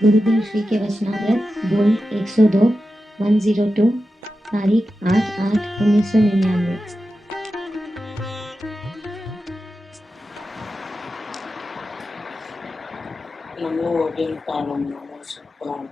गुरुदेव श्री के वचनामृत बोल 102 102 तारीख 8/8/1999। नमो अजंताणं नमो सत्ताणं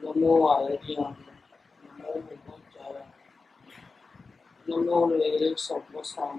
नमो आयर्याणं नमो विभूतये नमो वैरे सर्वसाम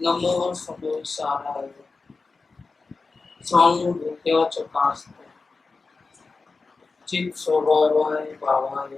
नमो सर्वेशाराय सानुभूत्या चकास्ते चित् स्वभावाय भावाय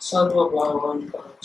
सर्वभावान् परच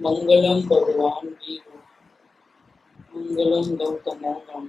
मंगलम भगवान वीर मंगलम गौतमोऽहं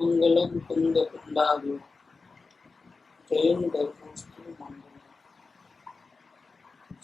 मंगलम कुंद कुंडालु जयं धर्मस्तु मंगलम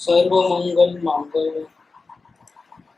सर्वमंगल मांगल्य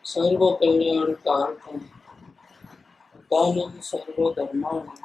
सर्व कल्याण कारकम दानं सर्वधर्माणां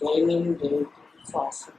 जैनं जयतु शासनं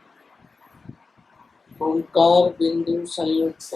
ओंकार बिंदु संयुक्त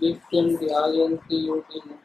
नित्यं ध्यायन्ति योगिनः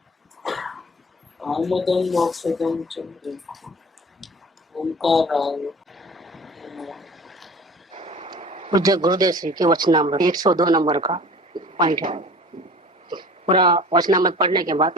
आमदं मोक्षदं च ओंकाराय नमः। पूज्य गुरुदेव श्री के वचनामृत 102 नंबर का पॉइंट है। पूरा वचनामृत पढ़ने के बाद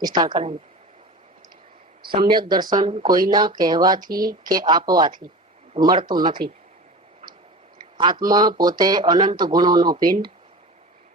विस्तार करेंगे। सम्यक दर्शन कोईना કહેવાથી કે આપવાથી મળતું નથી। આત્મા પોતે અનંત ગુણોનો પિંડ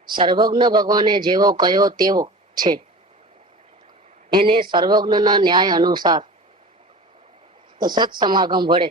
સર્વજ્ઞ ભગવાને જેવો કયો તેવો છે। એને સર્વજ્ઞના ન્યાય અનુસાર સત્સમાગમ વડે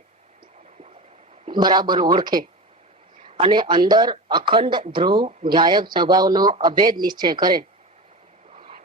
બરાબર ઓળખે અને અંદર અખંડ ધ્રુવ જ્ઞાયક સ્વભાવનો અભેદ નિશ્ચય કરે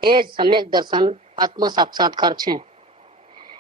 એ જ સમ્યક દર્શન આત્મ સાક્ષાત્કાર છે।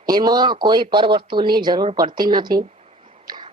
એમાં કોઈ પર વસ્તુની જરૂર પડતી નથી।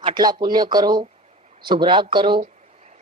આટલા પુણ્ય કરું શુભરાગ કરું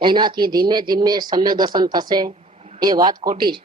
એનાથી ધીમે ધીમે સમ્યક દર્શન થશે એ વાત ખોટી છે।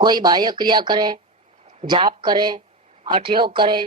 કોઈ બાહ્ય ક્રિયા કરે જાપ કરે હઠયોગ કરે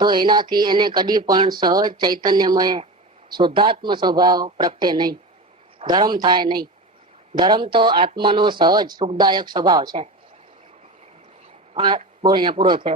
તો એનાથી એને કદી પણ સહજ ચૈતન્યમય શુદ્ધાત્મ સ્વભાવ પ્રગટે નહીં, ધર્મ થાય નહીં। ધર્મ તો આત્માનો સહજ સુખદાયક સ્વભાવ છે। बोल यहाँ पूरा थे।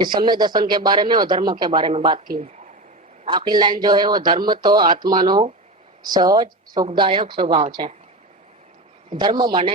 इस सम्यक दर्शन के बारे में और धर्म के बारे में बात की। आखिरी लाइन जो है वो धर्म तो आत्मानो सहज सुखदायक स्वभाव है। धर्म माने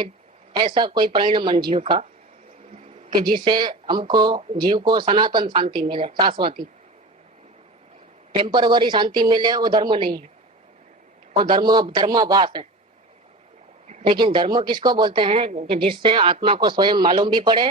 ऐसा कोई परिणाम जीव का कि जिससे हमको जीव को सनातन शांति मिले, शाश्वती टेम्परवरी शांति मिले, वो धर्म नहीं है। वो धर्माभास है। लेकिन धर्म किसको बोलते हैं कि जिससे आत्मा को स्वयं मालूम भी पड़े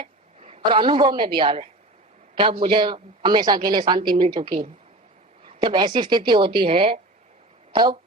और अनुभव में भी आवे कि अब मुझे हमेशा के लिए शांति मिल चुकी है। जब ऐसी स्थिति होती है तब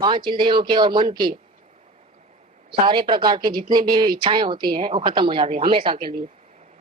5 इंद्रियों की और मन की सारे प्रकार की जितनी भी इच्छाएं होती है वो खत्म हो जाती है हमेशा के लिए।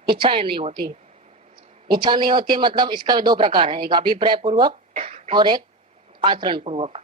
इच्छाएं नहीं होती। इच्छा नहीं होती मतलब इसका भी 2 प्रकार है, एक अभिप्राय पूर्वक और एक आचरण पूर्वक।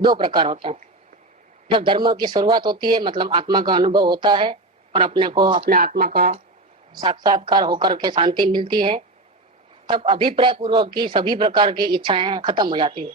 2 प्रकार होते हैं। जब धर्म की शुरुआत होती है मतलब आत्मा का अनुभव होता है और अपने को अपने आत्मा का साक्षात्कार होकर के शांति मिलती है, तब अभिप्राय पूर्वक की सभी प्रकार की इच्छाएं खत्म हो जाती है।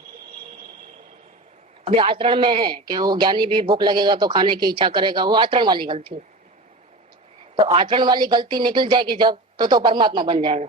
अभी आचरण में है कि वो ज्ञानी भी भूख लगेगा तो खाने की इच्छा करेगा, वो आचरण वाली गलती है। तो आचरण वाली गलती निकल जाएगी जब तो परमात्मा बन जाएगा।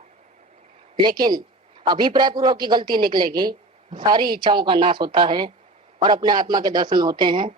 लेकिन अभिप्राय पूर्वक की गलती निकलेगी, सारी इच्छाओं का नाश होता है और अपने आत्मा के दर्शन होते हैं,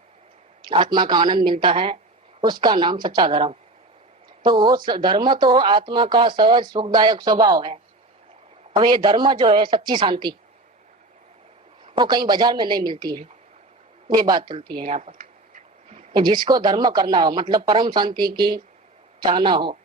आत्मा का आनंद मिलता है, उसका नाम सच्चा धर्म। तो वो धर्म तो आत्मा का सहज सुखदायक स्वभाव है। अब ये धर्म जो है सच्ची शांति वो कहीं बाजार में नहीं मिलती है। ये बात चलती है यहाँ पर कि जिसको धर्म करना हो मतलब परम शांति की चाहना हो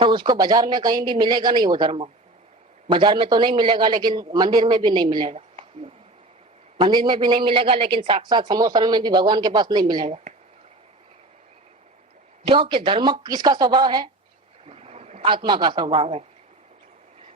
तो उसको बाजार में कहीं भी मिलेगा नहीं। वो धर्म बाजार में तो नहीं मिलेगा, लेकिन मंदिर में भी नहीं मिलेगा। मंदिर में भी नहीं मिलेगा, लेकिन साक्षात समोसरण में भी भगवान के पास नहीं मिलेगा। क्योंकि धर्म किसका स्वभाव है? आत्मा का स्वभाव है।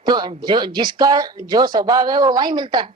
तो जो जिसका जो स्वभाव है वो वहीं मिलता है।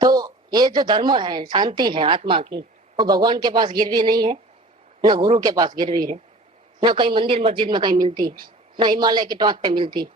तो ये जो धर्म है, शांति है आत्मा की, वो भगवान के पास गिरवी नहीं है, न गुरु के पास गिरवी है, न कहीं मंदिर मस्जिद में कहीं मिलती है, न हिमालय की टॉप पे मिलती है।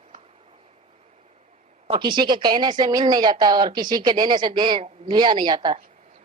और किसी के कहने से मिल नहीं जाता और किसी के देने से लिया नहीं जाता।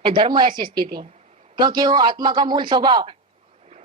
ये धर्म ऐसी स्थिति है क्योंकि वो आत्मा का मूल स्वभाव है,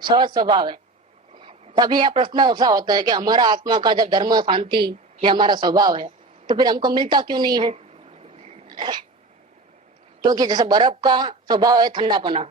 सहज स्वभाव है। अभी यहाँ प्रश्न ऐसा होता है कि हमारा आत्मा का जब धर्म शांति ये हमारा स्वभाव है तो फिर हमको मिलता क्यों नहीं है? क्योंकि जैसे बर्फ का स्वभाव है ठंडापना,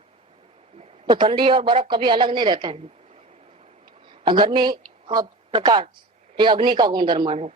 तो ठंडी और बर्फ कभी अलग नहीं रहते हैं। गर्मी और प्रकाश ये अग्नि का गुणधर्म है,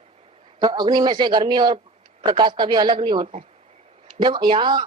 तो अग्नि में से गर्मी और प्रकाश कभी अलग नहीं होता है। जब यहाँ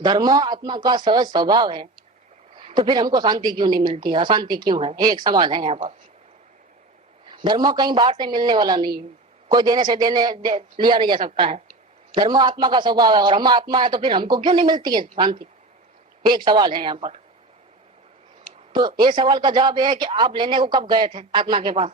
धर्म आत्मा का सहज स्वभाव है तो फिर हमको शांति क्यों नहीं मिलती है, अशांति क्यों है? ये एक सवाल है यहाँ पर। धर्म कहीं बाहर से मिलने वाला नहीं है, कोई देने से लिया नहीं जा सकता है। धर्म आत्मा का स्वभाव है और हम आत्मा है, तो फिर हमको क्यों नहीं मिलती है शांति? ये एक सवाल है यहाँ पर। तो ये सवाल का जवाब ये है कि आप लेने को कब गए थे आत्मा के पास?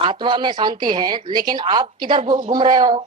आत्मा में शांति है, लेकिन आप किधर घूम रहे हो,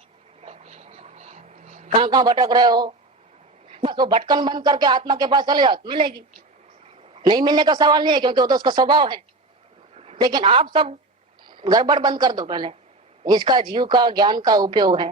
कहाँ कहाँ भटक रहे हो? बस वो भटकन बंद करके आत्मा के पास चले जाओ, मिलेगी। नहीं मिलने का सवाल नहीं है, क्योंकि वो तो उसका स्वभाव है। लेकिन आप सब गड़बड़ बंद कर दो पहले। इसका जीव का ज्ञान का उपयोग है,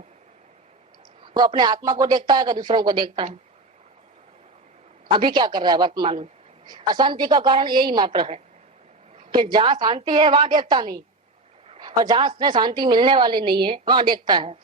वो अपने आत्मा को देखता है कि दूसरों को देखता है? अभी क्या कर रहा है वर्तमान में? अशांति का कारण यही मात्र है कि जहाँ शांति है वहां देखता नहीं, और जहाँ से शांति मिलने वाली नहीं है वहां देखता है।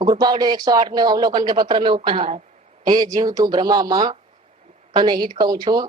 कृपावली 108 में अवलोकन के पत्र में वो कहा है, हे जीव तू ब्रह्मा माँ तने हित कहूं छू,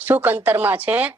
सुख अंतरमा छे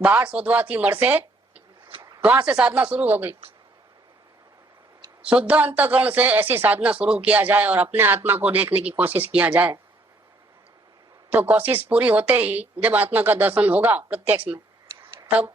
बाहर शोधवाથી મળશે। वहां से साधना शुरू हो गई। शुद्ध अंतःकरण से ऐसी साधना शुरू किया जाए और अपने आत्मा को देखने की कोशिश किया जाए, तो कोशिश पूरी होते ही जब आत्मा का दर्शन होगा प्रत्यक्ष में, तब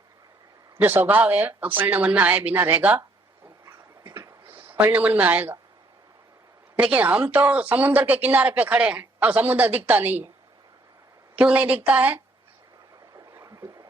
जो स्वभाव है वो परिणमन में आए बिना रहेगा, परिणमन में आएगा। लेकिन हम तो समुद्र के किनारे पे खड़े हैं और समुद्र दिखता नहीं है। क्यों नहीं दिखता है?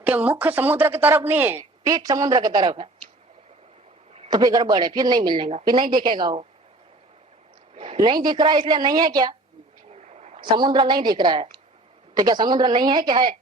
कि मुख समुद्र की तरफ नहीं है, पीठ समुद्र की तरफ है। तो फिर गड़बड़ है, फिर नहीं मिलेगा, फिर नहीं दिखेगा। वो नहीं दिख रहा है इसलिए नहीं है क्या? समुद्र नहीं दिख रहा है तो क्या समुद्र नहीं है? क्या है?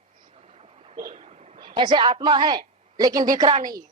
ऐसे आत्मा है लेकिन दिख रहा नहीं है।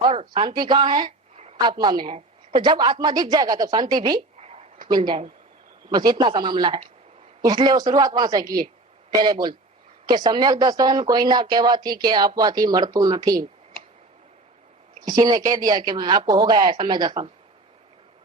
और शांति कहाँ है? आत्मा में है। तो जब आत्मा दिख जाएगा तब शांति भी मिल जाएगी। बस इतना सा मामला है। इसलिए वो शुरुआत वहां से की है। पहले बोल के सम्यक दर्शन कोई ना कहवाथी के आपवाथी मरतू नहीं। किसी ने कह दिया कि आपको हो गया है सम्यक दर्शन,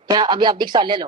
क्या अभी आप दीक्षा ले लो,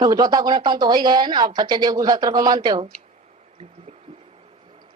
क्योंकि चौथा गुणस्थान तो हो ही गया है ना। आप सच्चे देव गुरु शास्त्र को मानते हो।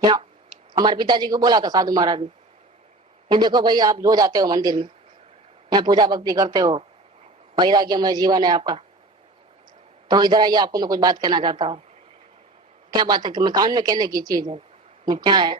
क्या हमारे पिताजी को बोला था साधु महाराज ने, ये देखो भाई आप रोज आते हो मंदिर में, यहाँ पूजा भक्ति करते हो, वैराग्यमय जीवन है आपका, तो इधर आइए, आपको मैं कुछ बात कहना चाहता हूँ। क्या बात है? कि मैं कान में कहने की चीज है। क्या है?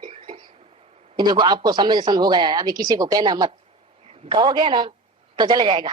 ये देखो आपको समय दर्शन हो गया है, अभी किसी को कहना मत, कहोगे ना तो चले जाएगा,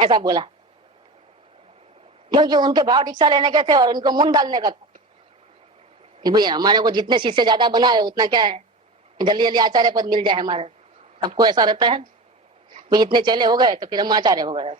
ऐसा बोला। क्योंकि उनके भाव दीक्षा लेने के थे और उनको मुंह डालने का था कि भैया हमारे को जितने शिष्य ज्यादा बनाए उतना क्या है, जल्दी जल्दी आचार्य पद मिल जाए हमारे। सबको ऐसा रहता है भाई, इतने चेले हो गए तो फिर हम आचार्य हो गए।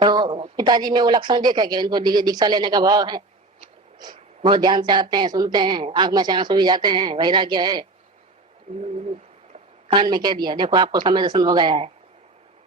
तो पिताजी में वो लक्षण देखे कि इनको दीक्षा लेने का भाव है, बहुत ध्यान से आते हैं, सुनते हैं, आंख में से आंसू भी जाते हैं, वैराग्य है। कान में कह दिया देखो आपको समय दर्शन हो गया है,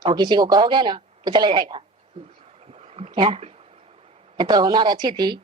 और किसी को कहोगे ना तो चले जाएगा। क्या ये तो होनार अच्छी थी।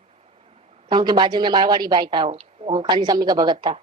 तो उनके बाजू में मारवाड़ी भाई था, वो काली स्वामी का भगत था।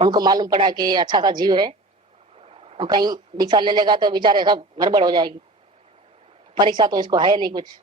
उनको मालूम पड़ा कि अच्छा सा जीव है, और कहीं दीक्षा ले लेगा तो बेचारे सब गड़बड़ हो जाएगी, परीक्षा तो इसको है नहीं कुछ।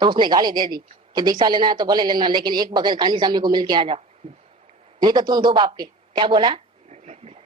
तो उसने गाली दे दी कि दीक्षा लेना है तो भले लेना, लेकिन एक बगैर काली स्वामी को मिल के आ जाओ, नहीं तो तुम दो बाप के। क्या बोला?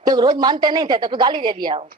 तो रोज मानते नहीं थे तो फिर गाली दे दिया वो,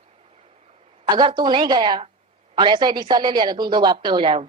अगर तू नहीं गया और ऐसा ही दीक्षा ले लिया तो तुम दो बाप के हो जाओ।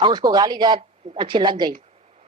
और उसको गाली जा अच्छी लग गई,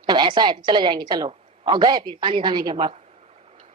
तब ऐसा है तो चले जाएंगे चलो। और गए फिर काली स्वामी के पास,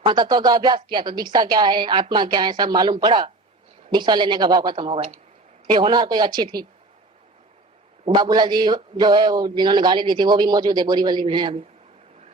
वहां तत्व का अभ्यास किया तो दीक्षा क्या है, आत्मा क्या है, सब मालूम पड़ा। दीक्षा लेने का भाव खत्म हो गया। ये होनार कोई अच्छी थी। बाबूलाल जी जो है वो जिन्होंने गाली दी थी वो भी मौजूद है, बोरीवली में है अभी,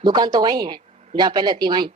दुकान तो वही है जहाँ पहले थी वहीं।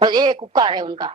और ये एक उपकार है उनका,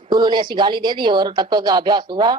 तो उन्होंने ऐसी गाली दे दी और तत्व का अभ्यास हुआ।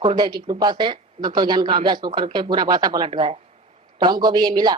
गुरुदेव की कृपा से तत्व ज्ञान का अभ्यास होकर के पूरा पासा पलट गया। तो हमको भी ये मिला,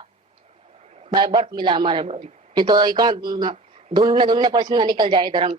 बाय बर्थ मिला हमारे। नहीं तो ढूंढने पसीना निकल जाए धर्म,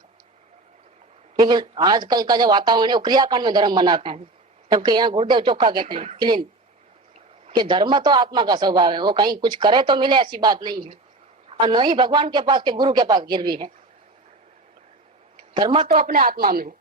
क्योंकि आजकल का जो वातावरण है वो क्रियाकांड में धर्म बनाते हैं, जबकि यहाँ गुरुदेव चोखा कहते हैं क्लीन कि धर्म तो आत्मा का स्वभाव है, वो कहीं कुछ करे तो मिले ऐसी बात नहीं है। और न ही भगवान के पास के गुरु के पास गिरवी है। धर्म तो अपने आत्मा में है।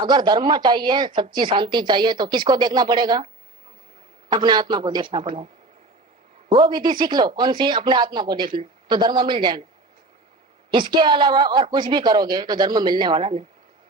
अगर धर्म चाहिए, सच्ची शांति चाहिए, तो किसको देखना पड़ेगा? अपने आत्मा को देखना पड़ेगा। वो विधि सीख लो, कौन सी? अपने आत्मा को देख ले तो धर्म मिल जाएगा। इसके अलावा और कुछ भी करोगे तो धर्म मिलने वाला नहीं,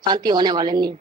शांति होने वाले नहीं।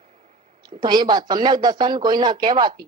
तो ये बात सम्यक दर्शन कोई ना कहवाती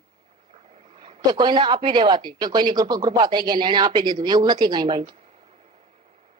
કે કોઈને આપી દેવાતી કે કોઈની કૃપા થઈ ગઈ ને એને આપી દીધું, એવું નથી કઈ ભાઈ।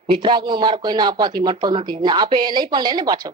વિતરાગનો માર્ગ કોઈને આપવાથી મળતો નથી ને આપે એ લઈ પણ લે ને પાછો।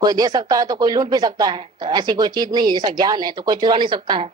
कोई दे सकता है तो कोई लूट भी सकता है, तो ऐसी कोई चीज नहीं है। जैसा ज्ञान है तो कोई चुरा नहीं सकता है।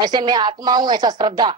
ऐसे मैं आत्मा हूँ, ऐसा श्रद्धा,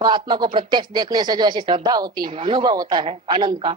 वो आत्मा को प्रत्यक्ष देखने से जो ऐसी श्रद्धा होती है, अनुभव होता है आनंद का,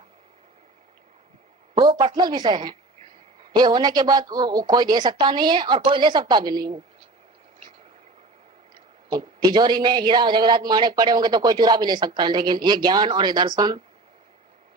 वो पर्सनल विषय है। ये होने के बाद वो कोई दे सकता नहीं है और कोई ले सकता भी नहीं है। तिजोरी में हीरा जवाहरात माणिक पड़े होंगे तो कोई चुरा भी ले सकता है, लेकिन ये ज्ञान और ये दर्शन,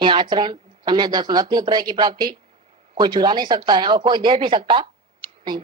ये आचरण, सम्यक दर्शन, रत्नत्रय की प्राप्ति कोई चुरा नहीं सकता है और कोई दे भी सकता नहीं।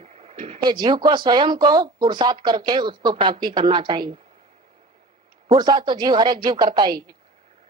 ये जीव को स्वयं को पुरुषार्थ करके उसको प्राप्ति करना चाहिए। पुरुषार्थ तो जीव, हर एक जीव करता ही है,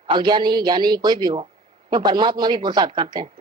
अज्ञानी ज्ञानी कोई भी हो, ये परमात्मा भी पुरुषार्थ करते हैं।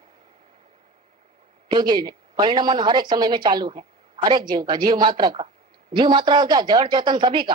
क्योंकि परिणमन हर एक समय में चालू है, हर एक जीव का, जीव मात्र का। जीव मात्र का क्या, जड़ चेतन सभी का।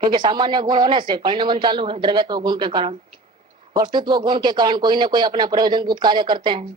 क्योंकि सामान्य गुण होने से परिणमन चालू है, द्रव्यत्व गुण के कारण, वस्तुत्व गुण के कारण कोई न कोई अपना प्रयोजनभूत कार्य करते हैं।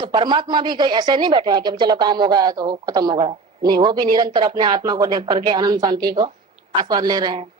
तो परमात्मा भी कहीं ऐसे नहीं बैठे हैं कि चलो काम हो गया तो खत्म हो गया, नहीं, वो भी निरंतर अपने आत्मा को देख करके अनंत शांति को आस्वाद ले रहे हैं।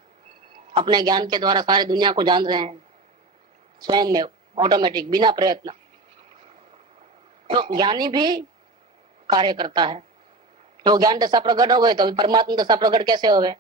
अपने ज्ञान के द्वारा सारी दुनिया को जान रहे हैं, स्वयं में ऑटोमेटिक, बिना प्रयत्न। तो ज्ञानी भी कार्य करता है। तो ज्ञान दशा प्रकट हो गए तो परमात्मा दशा प्रकट कैसे हो गए?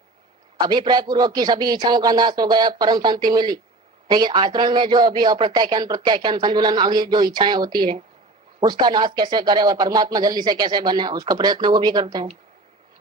अभिप्राय पूर्वक की सभी इच्छाओं का नाश हो गया, परम शांति मिली। लेकिन आचरण में जो अभी अप्रत्याख्यान, प्रत्याख्यान, संतुलन, आगे जो इच्छाएं होती है उसका नाश कैसे करे और परमात्मा जल्दी से कैसे बने, उसका प्रयत्न वो भी करते हैं।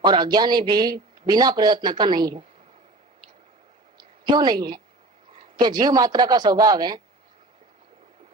और अज्ञानी भी बिना प्रयत्न का नहीं है। क्यों नहीं है? कि जीव मात्रा का स्वभाव है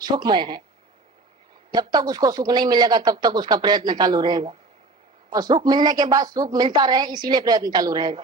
सुखमय है। जब तक उसको सुख नहीं मिलेगा तब तक उसका प्रयत्न चालू रहेगा, और सुख मिलने के बाद सुख मिलता रहे इसीलिए प्रयत्न चालू रहेगा।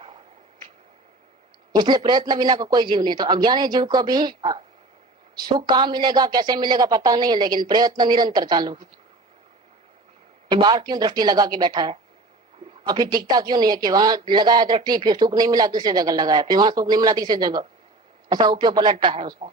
इसलिए प्रयत्न बिना का कोई जीव नहीं। तो अज्ञानी जीव को भी सुख कहाँ मिलेगा, कैसे मिलेगा पता नहीं है, लेकिन प्रयत्न निरंतर चालू है। ये बाहर क्यों दृष्टि लगा के बैठा है और फिर टिकता क्यों नहीं है कि वहां लगाया दृष्टि, फिर सुख नहीं मिला दूसरी जगह लगाया, फिर वहां सुख नहीं मिला तीसरी जगह, ऐसा उपयोग पलटता है उसका।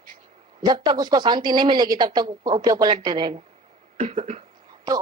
जब तक उसको शांति नहीं मिलेगी तब तक उपयोग पलटते रहेगा। तो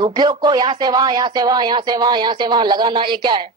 उपयोग को यहाँ से वहां, यहाँ से वहां, यहाँ से वहां, यहाँ से वहां लगाना, ये क्या है?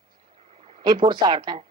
ये पुरुषार्थ है।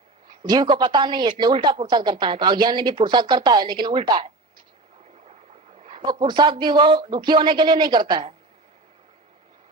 जीव को पता नहीं है इसलिए उल्टा पुरुषार्थ करता है। तो अज्ञानी भी पुरुषार्थ करता है लेकिन उल्टा है। वो पुरुषार्थ भी वो दुखी होने के लिए नहीं करता है,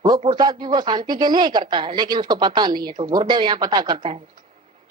वो पुरुषार्थ भी वो शांति के लिए ही करता है, लेकिन उसको पता नहीं है। तो गुरुदेव यहाँ पता करते हैं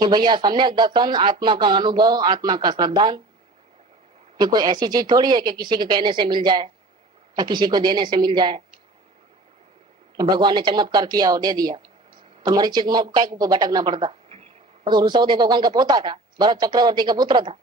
कि भैया सम्यक दर्शन, आत्मा का अनुभव, आत्मा का श्रद्धान, ये कोई ऐसी चीज थोड़ी है कि किसी के कहने से मिल जाए या किसी को देने से मिल जाए। भगवान ने चमत्कार किया और दे दिया तो मरीचिक में काय को भटकना पड़ता। तो ऋषभदेव भगवान का पोता था, भरत चक्रवर्ती का पुत्र था।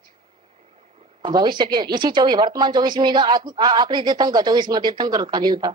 भविष्य के इसी वर्तमान 24वीं का आखिरी तीर्थंकर, 24वां तीर्थंकर का जीव था।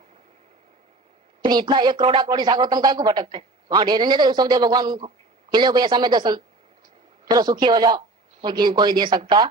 फिर इतना 1 करोड़ करोड़ी सागर तुम काय को भटकते? वहां ढेर नहीं थे ऋषभदेव भगवान उनको कि लो भैया समय दर्शन, चलो सुखी हो जाओ, लेकिन कोई दे सकता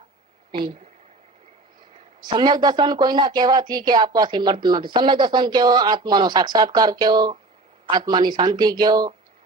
नहीं। सम्यक दर्शन કોઈ ના કહેવાથી કે આપવાથી મળતું નથી। सम्यक दर्शन કયો, આત્માનો સાક્ષાત્કાર કયો, આત્માની શાંતિ કયો,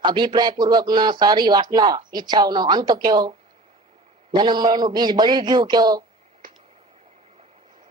અભિપ્રાય પૂર્વકના સારી વાસના ઈચ્છાઓનો અંત કયો, જન્મ મરણનું બીજ બળી ગયું કયો,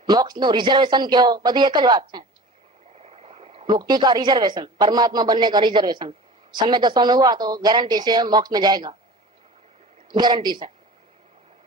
મોક્ષનું રિઝર્વેશન કયો, બધી એક જ વાત છે। मुक्ति का रिजर्वेशन, परमात्मा बनने का रिजर्वेशन। सम्यक दर्शन हुआ तो गारंटी से मोक्ष में जाएगा, गारंटी से।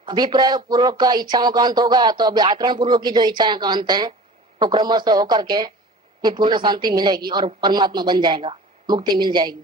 अभिप्राय पूर्वक का इच्छाओं का अंत होगा तो अभी आचरण पूर्वक की जो इच्छाएं का अंत है तो क्रमशः होकर के ये पूर्ण शांति मिलेगी और परमात्मा बन जाएगा, मुक्ति मिल जाएगी।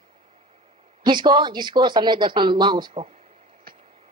किसको? जिसको सम्यक दर्शन हुआ उसको।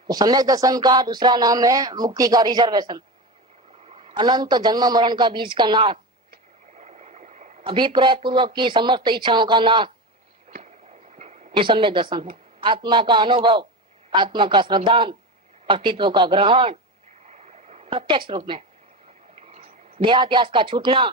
तो सम्यक दर्शन का दूसरा नाम है मुक्ति का रिजर्वेशन, अनंत जन्म मरण का बीज का नाश, अभिप्राय पूर्वक की समस्त इच्छाओं का नाश, ये सम्यक दर्शन है। आत्मा का अनुभव, आत्मा का श्रद्धान, अस्तित्व का ग्रहण प्रत्यक्ष रूप में, देहाध्यास का छूटना,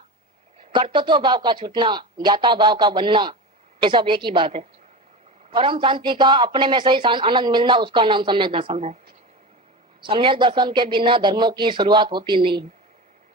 कर्तृत्व भाव का छूटना, ज्ञाता भाव का बनना, ये सब एक ही बात है। परम शांति का अपने में सही आनंद मिलना, उसका नाम सम्यक दर्शन है। सम्यक दर्शन के बिना धर्म की शुरुआत होती नहीं है।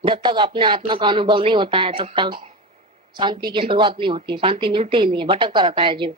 जब तक अपने आत्मा का अनुभव नहीं होता है तब तक शांति की शुरुआत नहीं होती, शांति मिलती ही नहीं है, भटकता रहता है जीव।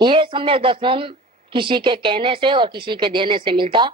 ये सम्यक दर्शन किसी के कहने से और किसी के देने से मिलता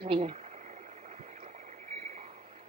नहीं है।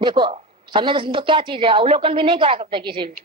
देखो सम्यक दर्शन तो क्या चीज है, अवलोकन भी नहीं करा सकते किसी भी।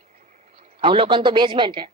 अवलोकन तो बेसमेंट है।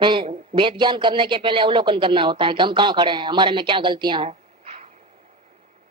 वेद ज्ञान करने के पहले अवलोकन करना होता है कि हम कहाँ खड़े हैं, हमारे में क्या गलतियां हैं,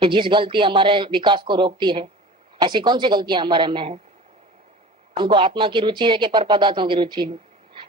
कि जिस गलती हमारे विकास को रोकती है, ऐसी कौन सी गलतियां हमारे में है। हमको आत्मा की रुचि है कि पर पदार्थों की रुचि है,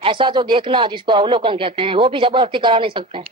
ऐसा जो देखना जिसको अवलोकन कहते हैं, वो भी जबरदस्ती करा नहीं सकते।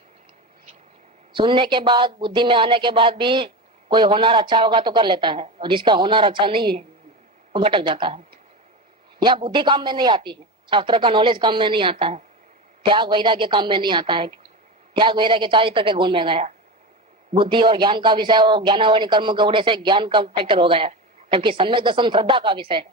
सुनने के बाद, बुद्धि में आने के बाद भी कोई होनहार अच्छा होगा तो कर लेता है, और जिसका होनहार अच्छा नहीं है वो भटक जाता है। यहाँ बुद्धि काम में नहीं आती है, शास्त्र का नॉलेज काम में नहीं आता है, त्याग वैराग्य काम में नहीं आता है। त्याग वैराग्य चारित्र के गुण में गया, बुद्धि और ज्ञान का विषय वो ज्ञानावली कर्म के उड़े से ज्ञान का फैक्टर हो गया, जबकि सम्यक दर्शन श्रद्धा का विषय है।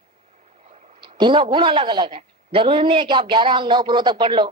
तीनों गुण अलग अलग है। जरूरी नहीं है कि आप 11 अंग 9 पूर्व तक पढ़ लो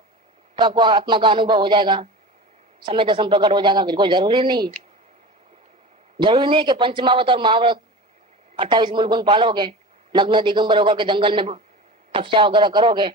तो आपको आत्मा का अनुभव हो जाएगा, सम्यक दर्शन प्रकट हो जाएगा, कोई जरूरी नहीं है। जरूरी नहीं है कि पंचमावत और महाव्रत 28 मूल गुण पालोगे, नग्न दिगंबर होकर के जंगल में तपस्या वगैरह करोगे,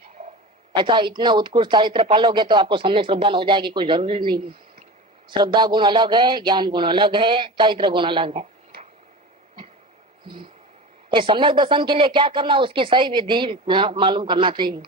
ऐसा इतना उत्कृष्ट चारित्र पालोगे तो आपको सम्यक श्रद्धा हो जाएगी, कोई जरूरी नहीं है। श्रद्धा गुण अलग है, ज्ञान गुण अलग है, चारित्र गुण अलग है। ये सम्यक दर्शन के लिए क्या करना, उसकी सही विधि मालूम करना चाहिए।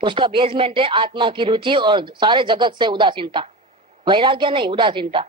उसका बेसमेंट है आत्मा की रुचि और सारे जगत से उदासीनता, वैराग्य नहीं, उदासीनता।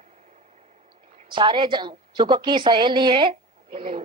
सारे सुख की सहेली है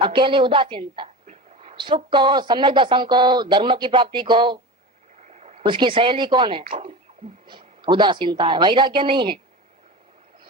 अकेली उदासीनता। सुख को, सम्यक दर्शन को, धर्म की प्राप्ति को, उसकी सहेली कौन है? उदासीनता है, वैराग्य नहीं है।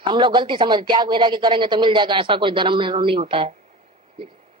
हम लोग गलती समझ, त्याग वैराग्य करेंगे तो मिल जाएगा, ऐसा कोई धर्म में नहीं होता है।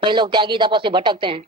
कई लोग त्यागी तपस्वी भटकते हैं,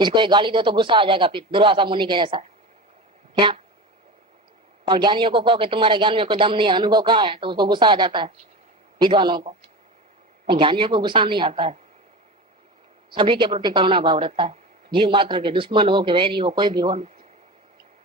इसको एक गाली दो तो गुस्सा आ जाएगा, फिर दुर्वासा मुनि के जैसा क्या। और ज्ञानियों को कहो कि तुम्हारे ज्ञान में कोई दम नहीं है, अनुभव कहाँ है, तो उसको गुस्सा आ जाता है। विद्वानों को, ज्ञानियों को गुस्सा नहीं आता है, सभी के प्रति करुणा भाव रहता है। जीव मात्र के, दुश्मन हो कि वैरी हो, कोई भी हो,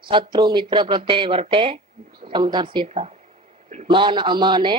शत्रु मित्र प्रत्यय वर्ते समदर्शिता, मान अमाने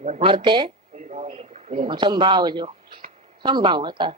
वर्ते संभाव, जो संभाव होता है।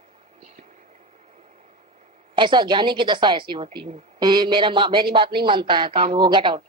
ऐसा ज्ञानी की दशा ऐसी होती है, मेरी बात नहीं मानता है तो वो गेट आउट,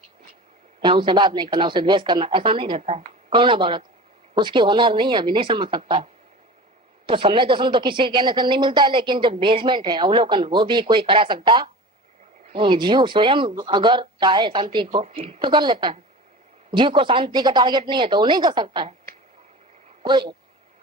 उससे बात नहीं करना, उसे द्वेष करना, ऐसा नहीं रहता है। करुणा भाव रहता है, उसकी होनहार नहीं है, अभी नहीं समझ सकता है। तो सम्यक दर्शन तो किसी के कहने से नहीं मिलता है, लेकिन जो बेसमेंट है अवलोकन, वो भी कोई करा सकता। जीव स्वयं अगर चाहे शांति को तो कर लेता है। जीव को शांति का टारगेट नहीं है तो वो नहीं कर सकता है। कोई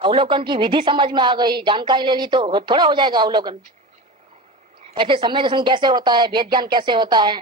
अवलोकन की विधि समझ में आ गई, जानकारी ले ली तो थोड़ा हो जाएगा अवलोकन। ऐसे सम्यक दर्शन कैसे होता है, वेद ज्ञान कैसे होता है,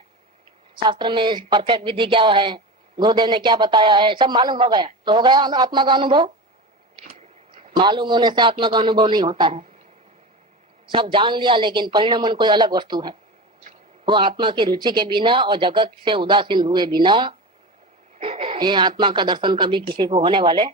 शास्त्र में परफेक्ट विधि क्या है, गुरुदेव ने क्या बताया है, सब मालूम हो गया तो हो गया आत्मा का अनुभव। मालूम होने से आत्मा का अनुभव नहीं होता है। सब जान लिया लेकिन परिणाम कोई अलग वस्तु है। वो आत्मा की रुचि के बिना और जगत से उदासीन हुए बिना ये आत्मा का दर्शन कभी किसी को होने वाले।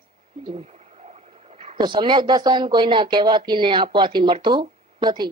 तो सम्यक दर्शन कोईना કહેવાથી ને આપવાથી મળતું નથી।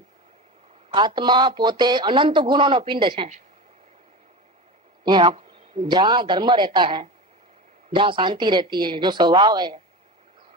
આત્મા પોતે અનંત ગુણોનો પિંડ છે। जहाँ धर्म रहता है, जहाँ शांति रहती है, जो स्वभाव है,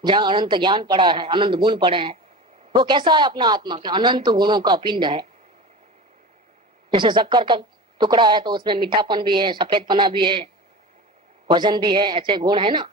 जहाँ अनंत ज्ञान पड़ा है, अनंत गुण पड़े हैं, वो कैसा है अपना आत्मा के अनंत गुणों का पिंड है। जैसे शक्कर का टुकड़ा है तो उसमें मीठापन भी है, सफेदपना भी है, वजन भी है, ऐसे गुण है ना।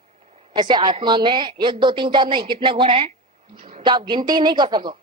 ऐसे आत्मा में 1 2 3 4 नहीं, कितने गुण हैं तो आप गिनती नहीं कर सको।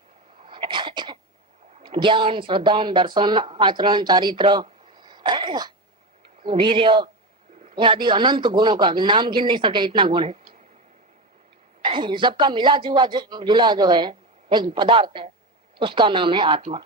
ज्ञान, श्रद्धा, दर्शन, आचरण, चारित्र, वीर्य आदि अनंत गुणों का नाम गिन नहीं सके, इतना गुण है। सबका मिला जुला जो है एक पदार्थ है, उसका नाम है आत्मा।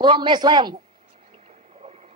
वो मैं स्वयं हूँ।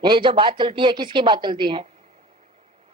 ये जो बात चलती है, किसकी बात चलती है?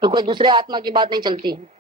तो कोई दूसरे आत्मा की बात नहीं चलती है।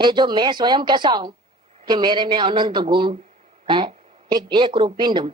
ये जो मैं स्वयं कैसा हूँ कि मेरे में अनंत गुण है, एक रूप पिंड हूँ।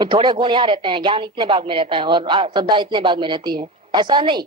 थोड़े गुण यहाँ रहते हैं, ज्ञान इतने भाग में रहता है और श्रद्धा इतने भाग में रहती है, ऐसा नहीं।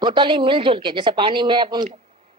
टोटली मिलजुल के, जैसे पानी में अपन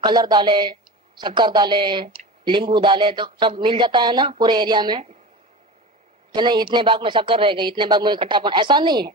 कलर डाले, शक्कर डाले, नींबू डाले तो सब मिल जाता है ना पूरे एरिया में, कि नहीं इतने भाग में शक्कर रह गई, इतने भाग में खट्टापन, ऐसा नहीं है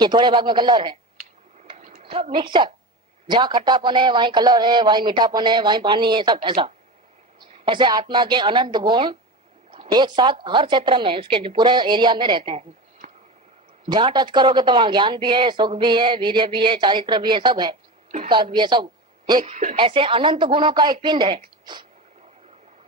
कि थोड़े भाग में कलर है। सब मिक्सचर, जहाँ खट्टापन है वहीं कलर है, वहीं मीठापन है, वहीं पानी है, सब ऐसा। ऐसे आत्मा के अनंत गुण एक साथ हर क्षेत्र में, उसके पूरे एरिया में रहते हैं। जहाँ टच करोगे तो वहाँ ज्ञान भी है, सुख भी है, वीर्य भी है, चारित्र भी है, सब है, विकास भी है, सब एक ऐसे अनंत गुणों का एक पिंड है।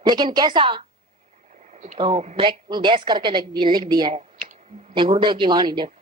लेकिन कैसा, तो डैश करके लिख दिया है, ये गुरुदेव की वाणी। देखो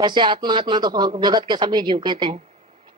ऐसे आत्मा, आत्मा तो जगत के सभी जीव कहते हैं,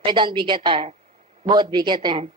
वेदांत भी कहता है, बौद्ध भी कहते हैं।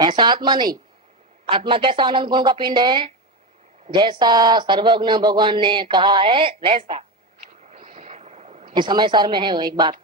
ऐसा आत्मा नहीं। आत्मा कैसा अनंत गुण का पिंड है, जैसा सर्वज्ञ भगवान ने कहा है वैसा। ये समय सार में है वो एक बार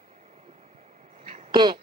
कि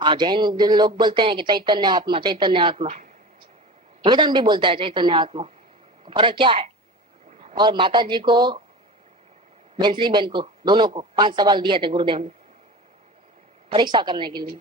जैन लोग बोलते हैं कि चैतन्य आत्मा, चैतन्य आत्मा, वेदांत भी बोलता है चैतन्य आत्मा। तो फर्क क्या है? और माता जी को, बेंसरी बहन को, दोनों को 5 सवाल दिए थे गुरुदेव ने परीक्षा करने के लिए।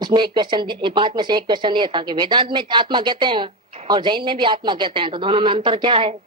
उसमें एक क्वेश्चन, 5 में से एक क्वेश्चन ये था कि वेदांत में आत्मा कहते हैं और जैन में भी आत्मा कहते हैं, तो दोनों में अंतर क्या है?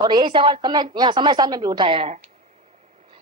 और यही सवाल यहाँ समय सार में भी उठाया है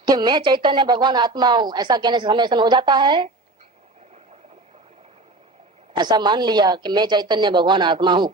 कि मैं चैतन्य भगवान आत्मा हूं, ऐसा कहने से समेसन हो जाता है? ऐसा मान लिया कि मैं चैतन्य भगवान आत्मा हूं,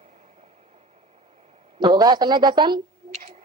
तो होगा समय दर्शन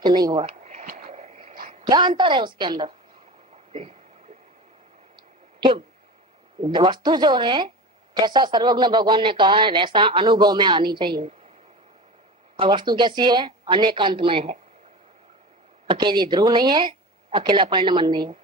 कि नहीं हुआ? क्या अंतर है उसके अंदर? कि वस्तु जो है, जैसा सर्वज्ञ भगवान ने कहा है वैसा अनुभव में आनी चाहिए। और वस्तु कैसी है? अनेकांतमय है, अकेली ध्रुव नहीं है, अकेला परिणमन नहीं है।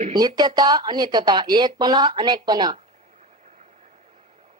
नित्यता अनित्यता, एकपना अनेकपना,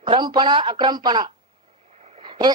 क्रमपणा अक्रमपणा, ये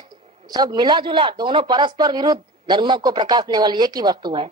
सब मिला जुला, दोनों परस्पर विरुद्ध धर्म को प्रकाशने वाली एक ही वस्तु है।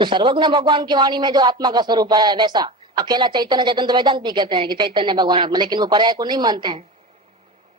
तो सर्वज्ञ भगवान की वाणी में जो आत्मा का स्वरूप है वैसा अकेला चैतन्य, चैतन्य तो वेदांत भी कहते हैं कि चैतन्य भगवान आत्मा, लेकिन वो पर्याय को नहीं मानते हैं।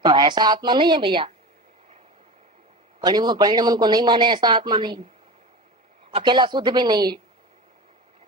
तो ऐसा आत्मा नहीं है भैया, परिणमन को नहीं माने, ऐसा आत्मा नहीं है। अकेला शुद्ध भी नहीं है,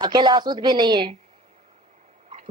अकेला अशुद्ध भी नहीं है।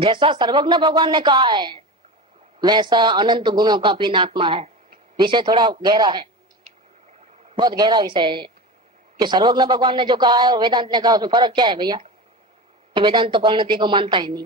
जैसा सर्वज्ञ भगवान ने कहा है वैसा अनंत गुणों का पिंड आत्मा है। विषय थोड़ा गहरा है, बहुत गहरा विषय है कि सर्वज्ञ भगवान ने जो कहा है और वेदांत ने कहा, उसमें फर्क क्या है भैया? वेदांत तो परिणति को मानता ही नहीं,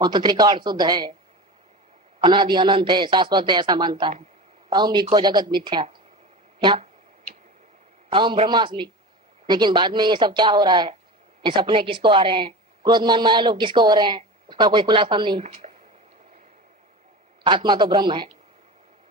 वो तो त्रिकाल शुद्ध है, अनादि अनंत है, शाश्वत है, ऐसा मानता है। अहम इको जगत मिथ्या, क्या अहम ब्रह्मास्मि। लेकिन बाद में ये सब क्या हो रहा है, ये सपने किसको आ रहे हैं, क्रोधमान माया लोग किसको हो रहे हैं, उसका कोई खुलासा नहीं। आत्मा तो ब्रह्म है।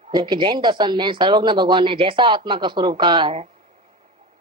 जबकि जैन दर्शन में सर्वज्ञ भगवान ने जैसा आत्मा का स्वरूप कहा है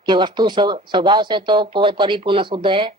कि वस्तु स्वभाव से तो परिपूर्ण शुद्ध है,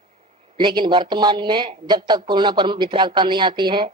लेकिन वर्तमान में जब तक पूर्ण परम वितरागता नहीं आती है,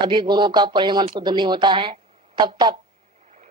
सभी गुणों का परिणाम शुद्ध नहीं होता है, तब तक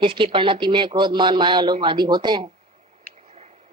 इसकी परिणति में क्रोधमान माया लोग आदि होते हैं।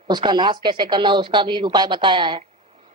उसका नाश कैसे करना, उसका भी उपाय बताया है।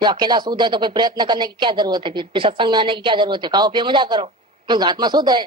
जो अकेला शुद्ध है तो कोई प्रयत्न करने की क्या जरूरत है, फिर सत्संग में आने की क्या जरूरत है, खाओ पियो मजा करो, क्योंकि आत्मा शुद्ध है।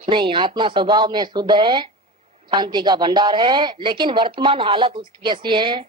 नहीं, आत्मा स्वभाव में शुद्ध है, शांति का भंडार है, लेकिन वर्तमान हालत उसकी कैसी है,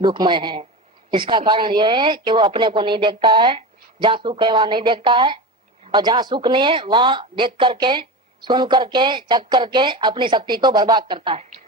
दुखमय है। इसका कारण यह है कि वो अपने को नहीं देखता है, जहाँ सुख है वहां नहीं देखता है, और जहाँ सुख नहीं है वहां देख करके, सुन करके, चख करके अपनी शक्ति को बर्बाद करता है।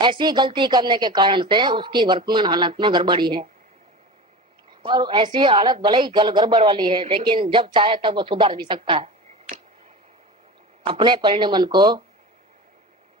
ऐसी गलती करने के कारण से उसकी वर्तमान हालत में गड़बड़ी है। और ऐसी हालत भले ही गड़बड़ वाली है, लेकिन जब चाहे तब वो सुधार भी सकता है। अपने परिणमन को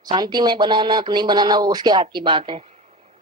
शांति में बनाना नहीं बनाना वो उसके हाथ की बात है,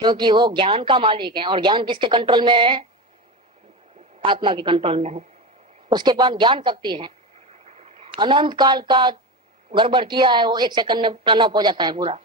क्योंकि वो ज्ञान का मालिक है। और ज्ञान किसके कंट्रोल में है? आत्मा के कंट्रोल में है। उसके पास ज्ञान शक्ति है। अनंत काल का गड़बड़ किया है वो 1 सेकंड में टर्न ऑफ हो जाता है पूरा।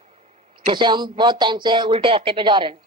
जैसे हम बहुत टाइम से उल्टे रास्ते पे जा रहे हैं,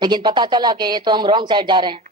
लेकिन पता चला कि ये तो हम रॉन्ग साइड जा रहे हैं,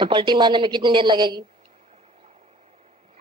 तो पलटी मारने में कितनी देर लगेगी?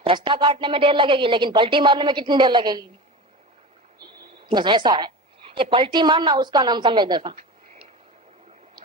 रास्ता काटने में देर लगेगी, लेकिन पलटी मारने में कितनी देर लगेगी? बस ऐसा है। ये पलटी मारना, उसका नाम समय दर्शन।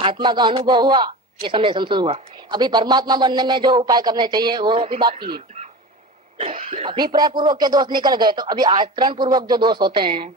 आत्मा का अनुभव हुआ, ये समय संशोध हुआ। अभी परमात्मा बनने में जो उपाय करने चाहिए वो अभी बाकी है। अभिप्राय पूर्वक के दोष निकल गए, तो अभी आचरण पूर्वक जो दोष होते हैं,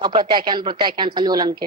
अप्रत्याख्यान प्रत्याख्यान संयोलन के,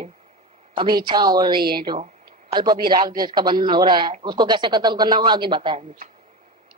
अभी इच्छा हो रही है, जो अल्प भी राग द्वेष का बंधन हो रहा है, उसको कैसे खत्म करना वो आगे बताया।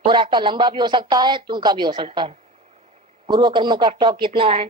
वो रास्ता लंबा भी हो सकता है, तुमका भी हो सकता है। पूर्व कर्म का स्टॉक कितना है,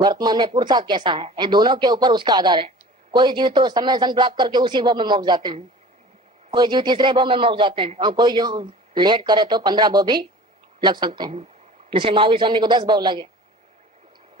वर्तमान में पुरुषार्थ कैसा है, ये दोनों के ऊपर उसका आधार है। कोई जीव तो समय सन प्राप्त करके उसी भाव में मोक्ष जाते हैं, कोई जीव तीसरे भाव में मोक्ष जाते हैं, और कोई जो लेट करे तो 15 भाव भी लग सकते हैं। जैसे महावीर स्वामी को 10 भाव लगे,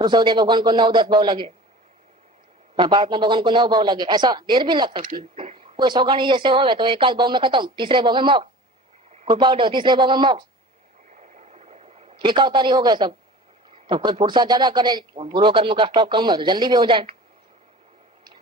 ऋषभदेव भगवान को 9-10 भाव लगे, परमात्मा भगवान को 9 भाव लगे, ऐसा देर भी लग सकती है। कोई सौगाणी जैसे हो तो एक आध भाव में खत्म, तीसरे भाव में मोक्ष, कृपा तीसरे भाव में मोक्ष, एकावतारी हो गए सब। तो कोई पुरुषार्थ ज्यादा करे, पूर्व कर्म का स्टॉक कम है तो जल्दी भी हो जाए।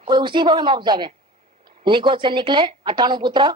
कोई उसी भाव में मोक्ष जावे, निकोज से निकले 98 पुत्र,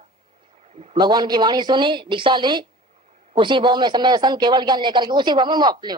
भगवान की वाणी सुनी, दीक्षा ली, उसी भाव में समय सन केवल ज्ञान लेकर के उसी भाव में मोक्ष ले।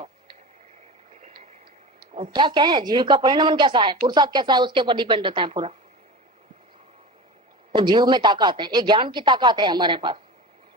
क्या कहें, जीव का परिणाम कैसा है, पुरुषार्थ कैसा है, उसके ऊपर डिपेंड होता है पूरा। तो जीव में ताकत है, एक ज्ञान की ताकत है हमारे पास।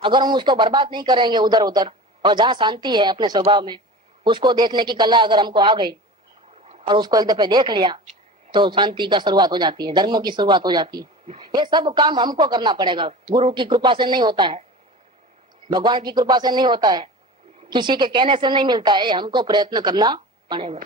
अगर हम उसको बर्बाद नहीं करेंगे उधर उधर, और जहाँ शांति है अपने स्वभाव में, उसको देखने की कला अगर हमको आ गई और उसको एक दफे देख लिया तो शांति का शुरुआत हो जाती है, धर्म की शुरुआत हो जाती है। ये सब काम हमको करना पड़ेगा, गुरु की कृपा से नहीं होता है, भगवान की कृपा से नहीं होता है, किसी के कहने से नहीं मिलता है, हमको प्रयत्न करना पड़ेगा।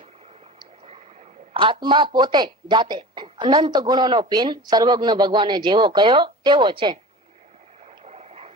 આત્મા પોતે જાતે અનંત ગુણોનો પીન સર્વજ્ઞ ભગવાને જેવો કયો તેવો છે,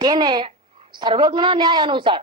તેને सर्वज्ञ न्याय अनुसार।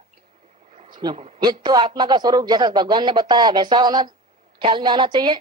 एक तो आत्मा का स्वरूप जैसा भगवान ने बताया वैसा होना ख्याल में आना चाहिए।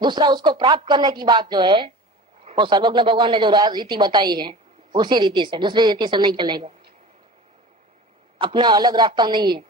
दूसरा, उसको प्राप्त करने की बात जो है वो सर्वज्ञ भगवान ने जो रीति बताई है उसी रीति से, दूसरी रीति से नहीं चलेगा। अपना अलग रास्ता नहीं है।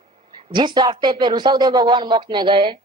जिस रास्ते पे ऋषभदेव भगवान मोक्ष में गए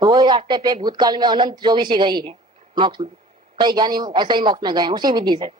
वही रास्ते पे भूतकाल में अनंत 24 गई है मोक्ष में। कई ज्ञानी ऐसे ही मोक्ष में गए उसी विधि से।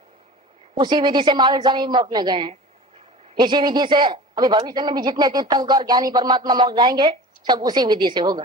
उसी विधि से महावीर स्वामी मोक्ष में गए हैं। इसी विधि से अभी भविष्य में भी जितने तीर्थंकर ज्ञानी परमात्मा मोक्ष जाएंगे सब उसी विधि से होगा।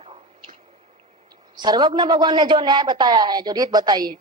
सर्वज्ञ भगवान ने जो न्याय बताया है, जो रीत बताई है,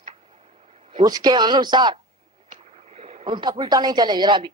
उसके अनुसार उल्टा पुल्टा नहीं चले जरा भी।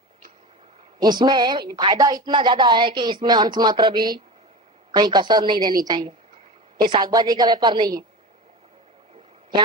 इसमें फायदा इतना ज्यादा है कि इसमें अंश मात्र भी कहीं कसर नहीं देनी चाहिए। ये शाकभाजी का व्यापार नहीं है क्या,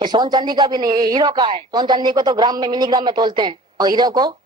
ये सोन चांदी का भी नहीं है, हीरो का है। सोन चांदी को तो ग्राम में मिलीग्राम में तोलते हैं और हीरो को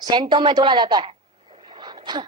सेंटों में तोला जाता है।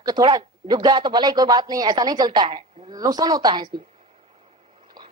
तो थोड़ा झुक गया तो भले ही कोई बात नहीं, ऐसा नहीं चलता है, नुकसान होता है इसमें।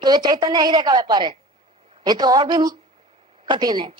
तो ये चैतन्य हीरे का व्यापार है, ये तो और भी कठिन है।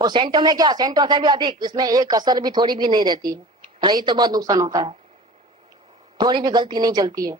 और सेंटों में क्या, सेंटों से भी अधिक, इसमें एक असर भी थोड़ी भी नहीं रहती है, रही तो बहुत नुकसान होता है। थोड़ी भी गलती नहीं चलती है,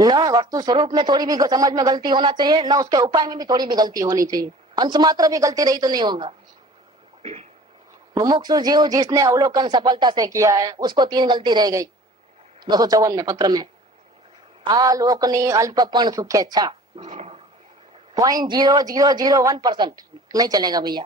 न वस्तु स्वरूप में थोड़ी भी समझ में गलती होना चाहिए, न उसके उपाय में भी थोड़ी भी गलती होनी चाहिए। अंश मात्र भी गलती रही तो नहीं होगा। मुमुक्षु जीव जिसने अवलोकन सफलता से किया है उसको 3 गलती रह गई 254 में पत्र में। आलोकनी अल्पपण सुखेच्छा 0.0001% नहीं चलेगा भैया।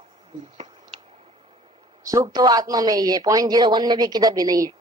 सुख तो आत्मा में ही है, 0.01 में भी किधर भी नहीं है।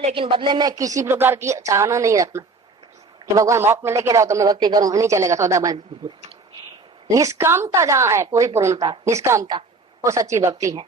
लेकिन बदले में किसी प्रकार की चाहना नहीं रखना कि भगवान मोक्ष में लेके जाओ तो मैं भक्ति करूं, नहीं चलेगा सौदाबाजी। निष्कामता जहाँ है, पूरी पूर्णता, निष्कामता, वो सच्ची भक्ति है।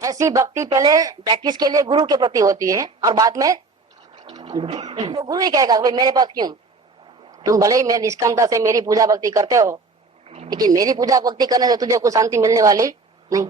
ऐसी भक्ति पहले प्रैक्टिस के लिए गुरु के प्रति होती है और बाद में तो गुरु ही कहेगा भाई मेरे पास क्यों, तुम भले ही मैं निष्कामता से मेरी पूजा भक्ति करते हो, लेकिन मेरी पूजा भक्ति करने से तुझे कुछ शांति मिलने वाली नहीं।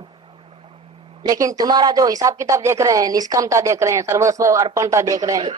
लेकिन तुम्हारा जो हिसाब किताब देख रहे हैं, निष्कामता देख रहे हैं, सर्वस्व अर्पणता देख रहे हैं,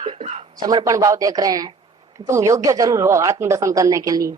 समर्पण भाव देख रहे हैं, तो तुम योग्य जरूर हो आत्मदर्शन करने के लिए।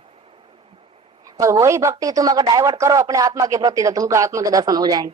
और वही भक्ति तुम अगर डाइवर्ट करो अपने आत्मा के प्रति तो तुमका आत्मा के दर्शन हो जाएंगे।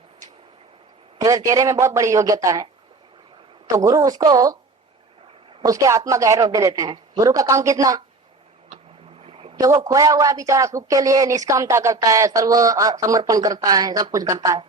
फिर तेरे में बहुत बड़ी योग्यता है तो गुरु उसको उसके आत्मा का एडॉप्ट दे देते हैं। गुरु का काम कितना कि वो खोया हुआ बेचारा सुख के लिए निष्कामता करता है, सर्व समर्पण करता है, सब कुछ करता है।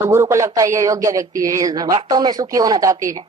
तो गुरु को लगता है ये योग्य व्यक्ति है, वास्तव में सुखी होना चाहती है,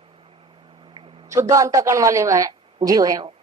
शुद्ध अंतःकरण वाले जीव है वो।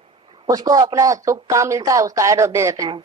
उसको अपना सुख कहाँ मिलता है उसका एड्रेस दे देते हैं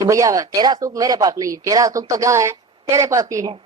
कि भैया तेरा सुख मेरे पास नहीं है, तेरा सुख तो क्या है तेरे पास ही है,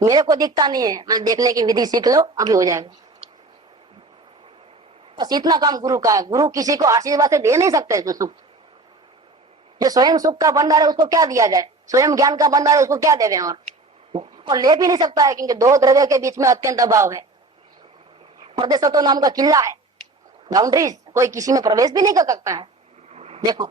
मेरे को दिखता नहीं है, मैं देखने की विधि सीख लो अभी हो जाएगा। बस इतना काम गुरु का है। गुरु किसी को आशीर्वाद से दे नहीं सकते इसको सुख। जो स्वयं सुख का भंडार है उसको क्या दिया जाए, स्वयं ज्ञान का भंडार है उसको क्या देवे, और ले भी नहीं सकता है क्योंकि 2 द्रव्य के बीच में अत्यंत अभाव है। प्रदेशत्व नाम का किला है, बाउंड्रीज, कोई किसी में प्रवेश भी नहीं कर सकता है। देखो,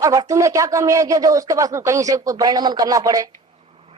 और वस्तु में क्या कमी है कि जो उसके पास कहीं से कोई परिणमन करना पड़े।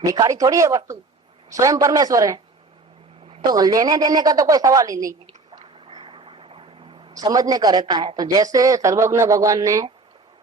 भिखारी थोड़ी है वस्तु, स्वयं परमेश्वर है, तो लेने देने का तो कोई सवाल ही नहीं है, समझने का रहता है। तो जैसे सर्वज्ञ भगवान ने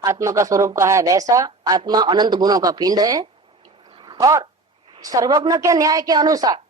आत्मा का स्वरूप कहा है वैसा आत्मा अनंत गुणों का पिंड है और सर्वज्ञ के न्याय के अनुसार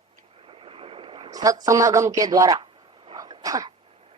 सत्समागम के द्वारा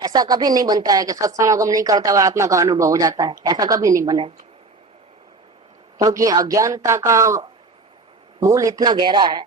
ऐसा कभी नहीं बनता है कि सत्समागम नहीं करता हुआ आत्मा का अनुभव हो जाता है, ऐसा कभी नहीं बने, क्योंकि अज्ञानता का मूल इतना गहरा है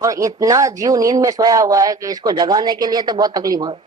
और इतना जीव नींद में सोया हुआ है कि इसको जगाने के लिए तो बहुत तकलीफ है।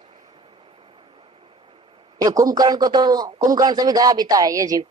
ये कुंभकर्ण को तो कुंभकर्ण से भी गया बीता है ये जीव,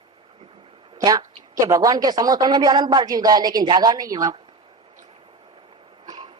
क्या कि भगवान के समोसन में भी अनंत बार जीव गया लेकिन जागा नहीं है वहां।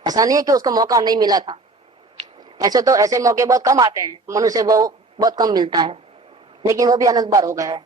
ऐसा नहीं है कि उसको मौका नहीं मिला था, ऐसे तो ऐसे मौके बहुत कम आते हैं, मनुष्य बहुत कम मिलता है, लेकिन वो भी अनंत बार हो गया है।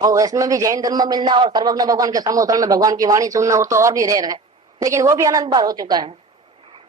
और इसमें भी जैन धर्म मिलना और सर्वज्ञ भगवान के समोसन में भगवान की वाणी सुनना वो तो और भी रेयर है, लेकिन वो भी अनंत बार हो चुका है।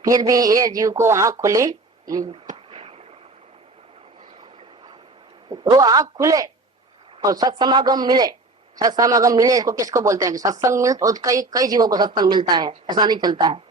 फिर भी ये जीव को आंख खुली, वो आंख खुले और सत्समागम मिले। सत्समागम मिले इसको किसको बोलते हैं? सत्संग मिल, कई कई जीवों को सत्संग मिलता है, ऐसा नहीं चलता है।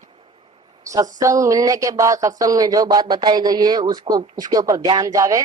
सत्संग मिलने के बाद सत्संग में जो बात बताई गई है उसको उसके ऊपर ध्यान जावे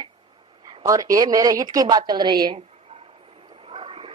और ये मेरे हित की बात चल रही है,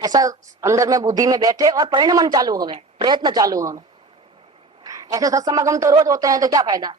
ऐसा अंदर में बुद्धि में बैठे और परिणमन चालू हो गए, प्रयत्न चालू हो गए। ऐसे सत्संग तो रोज होते हैं तो क्या फायदा,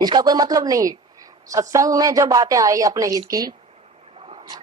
इसका कोई मतलब नहीं है। सत्संग में जो बातें आई अपने हित की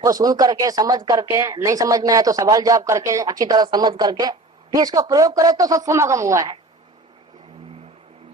वो सुन करके समझ करके, नहीं समझ में आए तो सवाल जवाब करके अच्छी तरह समझ करके फिर इसको प्रयोग करे तो सत्समागम हुआ है।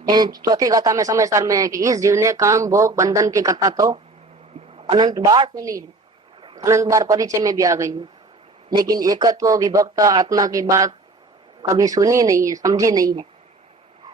चौथी गाथा में समय सार में है कि इस जीव ने काम भोग बंधन की कथा तो अनंत बार सुनी है, अनंत बार परिचय में भी आ गई है, लेकिन एकत्व विभक्त आत्मा की बात कभी सुनी नहीं है, समझी नहीं है।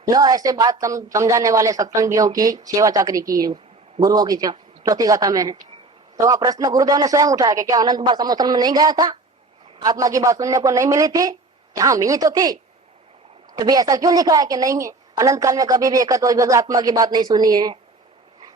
न ऐसे बात समझाने वाले सत्संगियों की सेवा चाकरी की है, गुरुओं की चौथी गाथा में है। तो वहाँ प्रश्न गुरुदेव ने स्वयं उठाया कि क्या अनंत बार समोसन में नहीं गया था, आत्मा की बात सुनने को नहीं मिली थी? हाँ मिली तो थी, तो भी ऐसा क्यों लिखा है कि नहीं अनंत काल में कभी भी एकत्व आत्मा की बात नहीं सुनी है?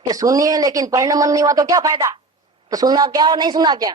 कि सुनी है लेकिन परिणमन नहीं हुआ तो क्या फायदा, तो सुना क्या और नहीं सुना क्या,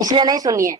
इसलिए नहीं सुनी है।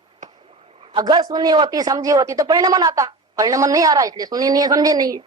अगर सुनी होती समझी होती तो परिणमन आता, परिणमन नहीं आ रहा इसलिए सुनी नहीं है, समझी नहीं है।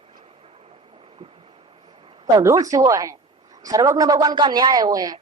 तो रूल्स वो है, सर्वज्ञ भगवान का न्याय वो है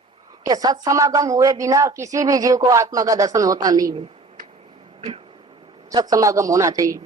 कि सत्समागम हुए बिना किसी भी जीव को आत्मा का दर्शन होता नहीं है। सत्समागम होना चाहिए,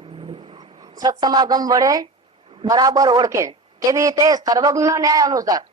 सत्समागम बड़े बराबर ओढ़के के भी ते सर्वज्ञ न्याय अनुसार।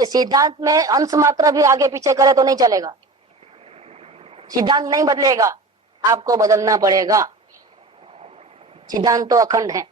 इस सिद्धांत में अंश मात्र भी आगे पीछे करे तो नहीं चलेगा, सिद्धांत नहीं बदलेगा, आपको बदलना पड़ेगा। सिद्धांत तो अखंड है,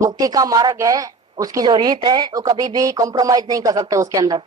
मुक्ति का मार्ग है, उसकी जो रीत है वो कभी भी कॉम्प्रोमाइज नहीं कर सकते उसके अंदर,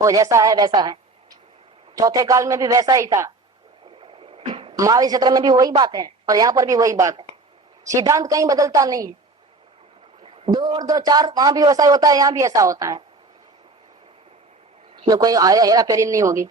वो जैसा है वैसा है। चौथे काल में भी वैसा ही था, महावीर क्षेत्र में भी वही बात है और यहाँ पर भी वही बात है। सिद्धांत कहीं बदलता नहीं है, 2 और 2 4, वहां भी वैसा ही होता है, यहाँ भी ऐसा होता है, इसमें कोई हेरा फेरी नहीं होगी।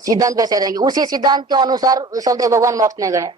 सिद्धांत वैसे रहेंगे, उसी सिद्धांत के अनुसार ऋषभदेव भगवान मोक्ष में गए,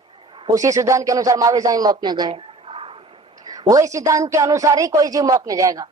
उसी सिद्धांत के अनुसार महावीर स्वामी मोक्ष में गए, वही सिद्धांत के अनुसार ही कोई जीव मोक्ष में जाएगा,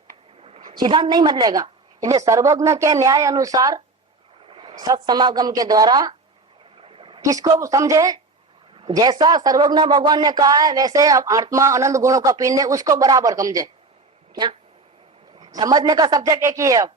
सिद्धांत नहीं बदलेगा। इसलिए सर्वज्ञ के न्याय अनुसार सत्समागम के द्वारा किसको समझे, जैसा सर्वज्ञ भगवान ने कहा है वैसे आत्मा अनंत गुणों का पिंड है, उसको बराबर समझे। क्या समझने का सब्जेक्ट एक ही है, अब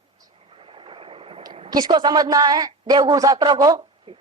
किसको समझना है? देवगुरु शास्त्रों को?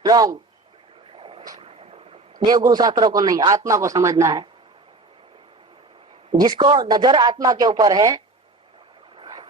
रॉन्ग, देवगुरु शास्त्रों को नहीं, आत्मा को समझना है। जिसको नजर आत्मा के ऊपर है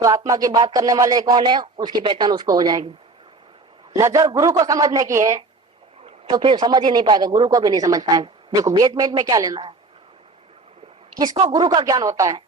तो आत्मा की बात करने वाले कौन है, उसकी पहचान उसको हो जाएगी। नजर गुरु को समझने की है तो फिर समझ ही नहीं पाएगा, गुरु को भी नहीं समझ पाएगा। देखो बेदमेंट में क्या लेना है, किसको गुरु का ज्ञान होता है,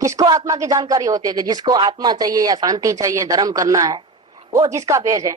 किसको आत्मा की जानकारी होती है कि जिसको आत्मा चाहिए या शांति चाहिए, धर्म करना है, वो जिसका बेज है।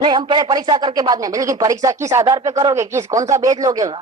नहीं हम पहले परीक्षा करके बाद में, लेकिन परीक्षा किस आधार पे करोगे, किस कौन सा बेज लोगे?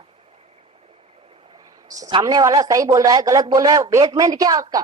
सामने वाला सही बोल रहा है गलत बोल रहा है, बेसमेंट क्या है उसका,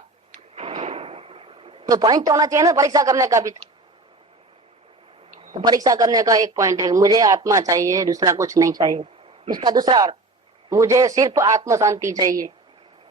तो पॉइंट तो होना चाहिए ना परीक्षा करने का भी। तो परीक्षा करने का एक पॉइंट है, मुझे आत्मा चाहिए, दूसरा कुछ नहीं चाहिए। इसका दूसरा अर्थ, मुझे सिर्फ आत्म शांति चाहिए।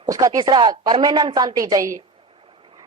उसका तीसरा अर्थ, परमानेंट शांति चाहिए।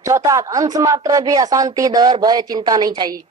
चौथा अर्थ, अंश मात्र भी अशांति, डर, भय, चिंता नहीं चाहिए।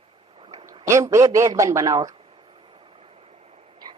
ये बेस बनाओ,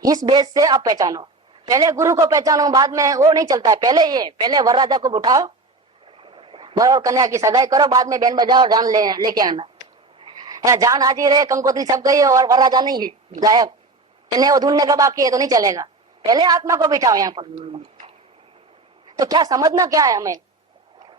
इस बेस से आप पहचानो। पहले गुरु को पहचानो, बाद में वो नहीं चलता है। पहले वरराजा को उठाओ, वर और कन्या की सगाई करो, बाद में बैंड बजाओ और जान लेके आना। जान हाजिर है, कंकोत्री छप गई है और वरराजा नहीं है, गायब, इन्हें वो ढूंढने का बाकी है तो नहीं चलेगा। पहले आत्मा को बिठाओ यहाँ पर। तो क्या समझना क्या है हमें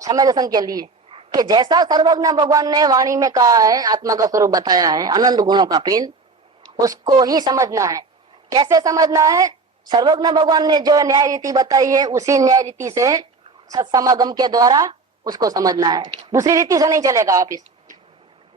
समय दर्शन के लिए? कि जैसा सर्वज्ञ भगवान ने वाणी में कहा है, आत्मा का स्वरूप बताया है, अनंत गुणों का पिंड, उसको ही समझना है। कैसे समझना है? सर्वज्ञ भगवान ने जो न्याय रीति बताई है, उसी न्याय रीति से सत्समागम के द्वारा उसको समझना है। दूसरी रीति से नहीं चलेगा। आप इस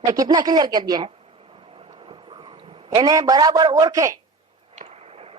कितना क्लियर कर दिया है। इन्हें बराबर ओरखे,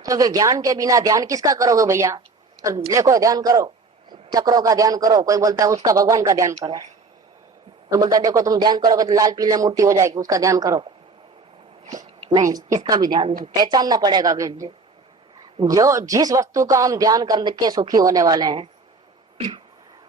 क्योंकि ज्ञान के बिना ध्यान किसका करोगे भैया? तो देखो, ध्यान करो, चक्रों का ध्यान करो, कोई बोलता है उसका भगवान का ध्यान करो, कोई बोलता है देखो तुम ध्यान करोगे तो लाल पीले मूर्ति हो जाएगी, उसका ध्यान करो। नहीं, इसका भी ध्यान नहीं। पहचानना पड़ेगा कि जो जिस वस्तु का हम ध्यान करके सुखी होने वाले हैं,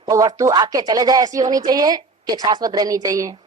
वो वस्तु आके चले जाए ऐसी होनी चाहिए कि शाश्वत रहनी चाहिए।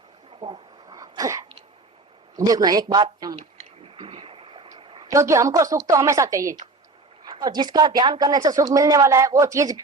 देखना एक बात, क्योंकि हमको सुख तो हमेशा चाहिए, और जिसका ध्यान करने से सुख मिलने वाला है वो चीज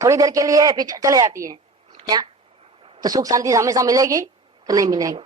थोड़ी देर के लिए चले जाती है क्या? तो सुख शांति हमेशा मिलेगी तो नहीं मिलेगी।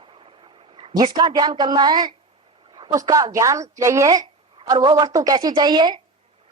जिसका ध्यान करना है उसका ज्ञान चाहिए, और वो वस्तु कैसी चाहिए?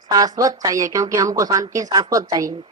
शाश्वत चाहिए, क्योंकि हमको शांति शाश्वत चाहिए।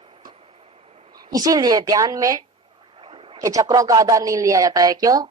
इसीलिए ध्यान में ये चक्रों का आधार नहीं लिया जाता है। क्यों?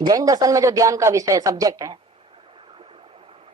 जैन दर्शन में जो ध्यान का विषय सब्जेक्ट है,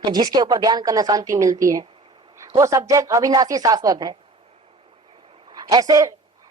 कि जिसके ऊपर ध्यान करने शांति मिलती है, वो सब्जेक्ट अविनाशी शाश्वत है।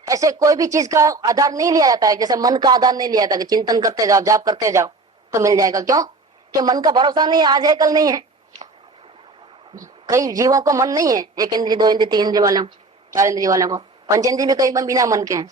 ऐसे कोई भी चीज का आधार नहीं लिया जाता है। जैसे मन का आधार नहीं लिया जाता कि चिंतन करते जाओ, जाप करते जाओ तो मिल जाएगा। क्यों? कि मन का भरोसा नहीं है, आज है कल नहीं है। कई जीवों को मन नहीं है, एक इंद्रिय, दो इंद्रिय, तीन इंद्रिय वाले, चार इंद्रिय वाले को, पंचेंद्रिय भी कई बिना मन के हैं।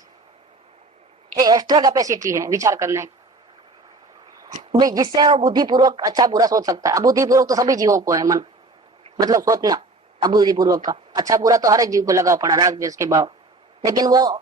ये एक्स्ट्रा कैपेसिटी है विचार करने की, जिससे वो बुद्धिपूर्वक अच्छा बुरा सोच सकता है। अबुद्धिपूर्वक तो सभी जीवों को है मन, मतलब सोचना अबुद्धिपूर्वक का। अच्छा बुरा तो हर एक जीव को लगा पड़ा, राग द्वेष के भाव, लेकिन वो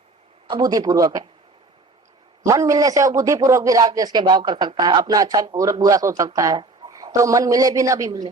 अबुद्धिपूर्वक है। मन मिलने से बुद्धिपूर्वक भी राग द्वेष के भाव कर सकता है, अपना अच्छा बुरा सोच सकता है। तो मन मिले भी ना भी मिले,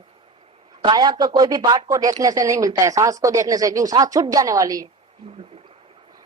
काया का कोई भी पार्ट को देखने से नहीं मिलता है, सांस को देखने से, क्योंकि सांस छूट जाने वाली है।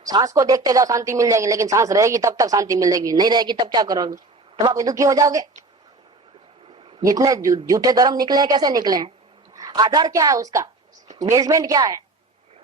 सांस को देखते जाओ शांति मिल जाएगी, लेकिन सांस रहेगी तब तक शांति मिलेगी, नहीं रहेगी तब क्या करोगे? तब आप दुखी हो जाओगे। जितने झूठे धर्म निकले हैं, कैसे निकले हैं? आधार क्या है उसका? बेसमेंट क्या है?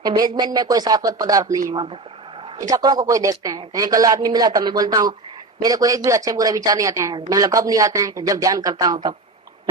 बेसमेंट में कोई शाश्वत पदार्थ नहीं है। वहां पर चक्रों को कोई देखते हैं। एक आदमी मिला था, मैं बोलता हूँ मेरे को एक भी अच्छे बुरे विचार नहीं आते हैं। मैं कब नहीं आते हैं? जब ध्यान करता हूँ तब।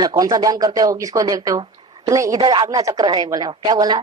कौन सा ध्यान करते हो, किसको देखते हो? तो नहीं, इधर आज्ञा चक्र है। बोला क्या? बोला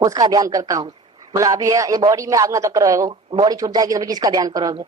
उसका ध्यान करता हूँ। बोला अभी ये बॉडी में आज्ञा चक्र है, वो बॉडी छूट जाएगी तो किसका ध्यान करोगे?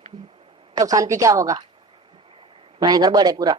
तब शांति क्या होगा? वही गड़बड़ है पूरा।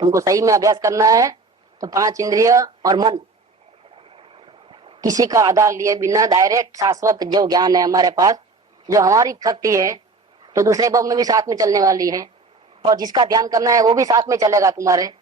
तुमको सही में अभ्यास करना है तो 5 इंद्रिय और मन, किसी का आधार लिए बिना डायरेक्ट शाश्वत जो ज्ञान है हमारे पास, जो हमारी शक्ति है, तो दूसरे भाव में भी साथ में चलने वाली है, और जिसका ध्यान करना है वो भी साथ में चलेगा तुम्हारे।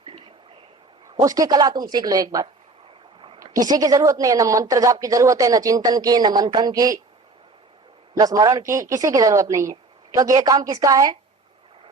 उसकी कला तुम सीख लो एक बार। किसी की जरूरत नहीं है, न मंत्र जाप की जरूरत है, न चिंतन की, न मंथन की, न स्मरण की, किसी की जरूरत नहीं है। क्योंकि ये काम किसका है?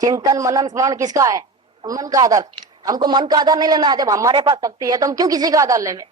चिंतन मनन स्मरण किसका है? मन का आधार। हमको मन का आधार नहीं लेना है। जब हमारे पास शक्ति है तो हम क्यों किसी का आधार लेंगे?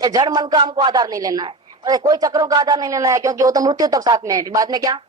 ये जड़ मन का हमको आधार नहीं लेना है, और कोई चक्रों का आधार नहीं लेना है, क्योंकि वो तो मृत्यु तक साथ में है। बाद में क्या?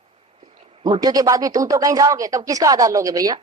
मृत्यु के बाद भी तुम तो कहीं जाओगे, तब किसका आधार लोगे भैया?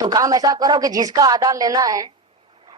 तो काम ऐसा करो कि जिसका आधार लेना है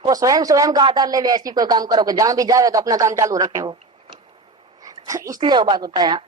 वो स्वयं का आधार ले ले। ऐसी कोई काम करो कि जहां भी जाए तो अपना काम चालू रखे वो। इसलिए वो बात बताया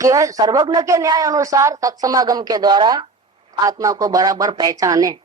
कि सर्वज्ञ के न्याय अनुसार सत्समागम के द्वारा आत्मा को बराबर पहचानने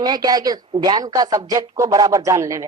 में क्या है कि ध्यान का सब्जेक्ट को बराबर जान ले।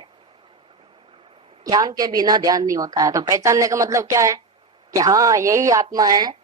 ज्ञान के बिना ध्यान नहीं होता है। तो पहचानने का मतलब क्या है कि हाँ यही आत्मा है,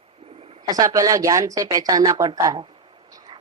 ऐसा पहला ज्ञान से पहचानना पड़ता है।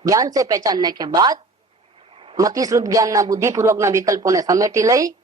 ज्ञान से पहचानने के बाद मति श्रुत ज्ञान ना बुद्धिपूर्वक ना विकल्पों ने समेटी लई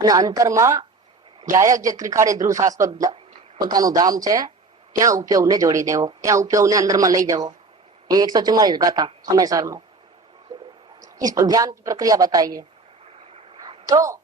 અને અંતરમાં ગાયક જે ત્રિકાળી ધ્રુવ શાશ્વત પોતાનું ધામ છે ત્યાં ઉપયોગને જોડી દેવો, ત્યાં ઉપયોગને અંદરમાં લઈ જવો। ये 144 गाथा समयसार में इस ज्ञान की प्रक्रिया बताइए। तो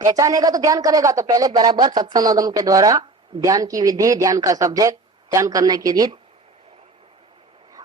पहचानेगा तो ध्यान करेगा, तो पहले बराबर सत्समागम के द्वारा ध्यान की विधि, ध्यान का सब्जेक्ट, ध्यान करने की रीत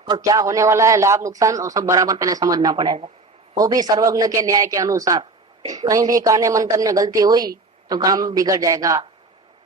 और क्या होने वाला है, लाभ नुकसान, और सब बराबर पहले समझना पड़ेगा। वो भी सर्वज्ञ के न्याय के अनुसार। कहीं भी काने मंथन में गलती हुई तो काम बिगड़ जाएगा,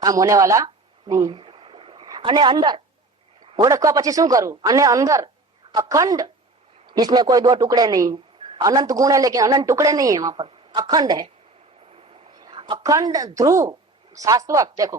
काम होने वाला नहीं। અને અંદર ઓળખવા પછી શું કરું? અને અંદર अखंड, इसमें कोई 2 टुकड़े नहीं। अनंत गुण है लेकिन अनंत टुकड़े नहीं है, वहां पर अखंड है। अखंड ध्रुव शाश्वत, देखो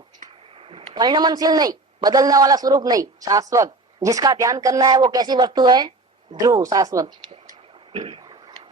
परिणमनशील नहीं, बदलने वाला स्वरूप नहीं, शाश्वत। जिसका ध्यान करना है वो कैसी वस्तु है? ध्रुव, शाश्वत।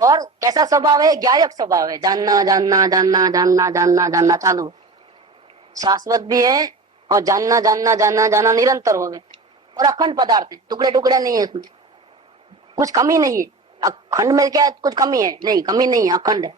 और कैसा स्वभाव है? ज्ञायक स्वभाव है, जानना जानना जानना जानना जानना जानना चालू। शाश्वत भी है और जानना जानना जानना जानना निरंतर हो गए। और अखंड पदार्थ है, टुकड़े टुकड़े नहीं है इसमें, कुछ कमी नहीं है। अखंड में क्या कुछ कमी है? नहीं, कमी नहीं है, अखंड है।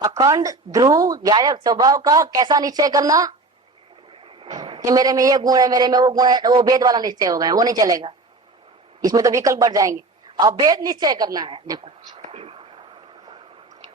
अखंड ध्रुव ज्ञायक स्वभाव का कैसा निश्चय करना कि मेरे में ये गुण है, मेरे में वो गुण है, वो भेद वाला निश्चय हो गया, वो नहीं चलेगा। इसमें तो विकल्प बढ़ जाएंगे। अभेद निश्चय करना है। देखो,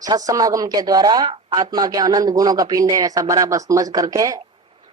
सत्समागम के द्वारा आत्मा के अनंत गुणों का पिंड है ऐसा बराबर समझ करके,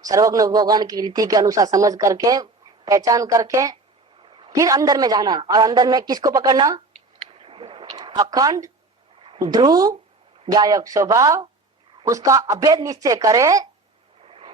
सर्वज्ञ भगवान की रीति के अनुसार समझ करके, पहचान करके, फिर अंदर में जाना। और अंदर में किसको पकड़ना? अखंड ध्रुव ज्ञायक स्वभाव, उसका अभेद निश्चय करे।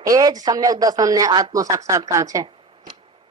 एज सम्यक दर्शन ने आत्म साक्षात्कार है।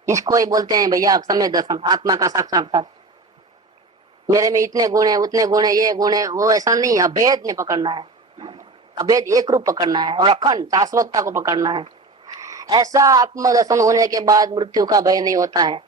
इसको ही बोलते हैं भैया सम्यक दर्शन, आत्मा का साक्षात्कार। मेरे में इतने गुण है, उतने गुण है, ये गुण है, वो ऐसा नहीं। अभेद ने पकड़ना है, अभेद एक रूप पकड़ना है और अखंड शाश्वतता को पकड़ना है। ऐसा आत्मदर्शन होने के बाद मृत्यु का भय नहीं होता है।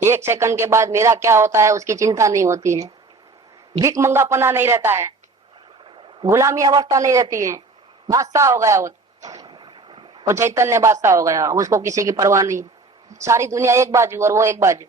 1 सेकंड के बाद मेरा क्या होता है उसकी चिंता नहीं होती है। भीख मंगापना नहीं रहता है, गुलामी अवस्था नहीं रहती है। बादशाह हो गया वो चैतन्य बादशाह हो गया, उसको किसी की परवाह नहीं। सारी दुनिया एक बाजू और वो एक बाजू,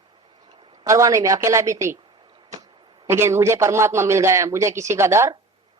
परवाह नहीं। मैं अकेला भी थी, लेकिन मुझे परमात्मा मिल गया, मुझे किसी का डर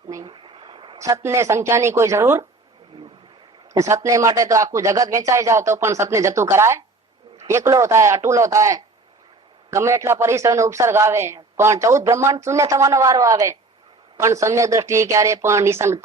नहीं। सतने संख्या नहीं कोई जरूर। सतने માટે તો આખું જગત વેચાઈ જાવ તો પણ સતને જતું કરાય? એકલો થાય, અટુલો થાય, ગમે એટલા પરિસરનો ઉપસર્ગ આવે, પણ 14 બ્રહ્માંડ શૂન્ય થવાનો વારો આવે, પણ સમ્યક દ્રષ્ટિ ક્યારે પણ નિશંક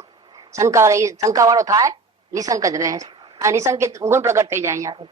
શંકાવાળો થાય? નિશંક જ રહે। આ નિશંકિત ગુણ પ્રગટ થઈ જાય। અહીંયા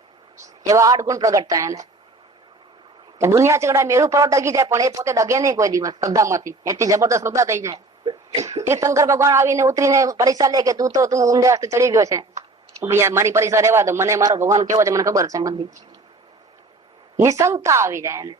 એવા 8 ગુણ પ્રગટ થાય એને। દુનિયા ચકડા મેરુ પર્વત ડગી જાય પણ એ પોતે ડગે નહીં કોઈ દિવસ શ્રદ્ધામાંથી, એટલી જબરદસ્ત શ્રદ્ધા થઈ જાય। તીર્થંકર ભગવાન આવીને ઉતરીને પરીક્ષા લે કે તું ઊંડે હસ્તે ચડી ગયો છે, ભૈયા મારી પરીક્ષા રહેવા દો, મને મારો ભગવાન કેવો છે મને ખબર છે બધી। નિશંકતા આવી જાય એને।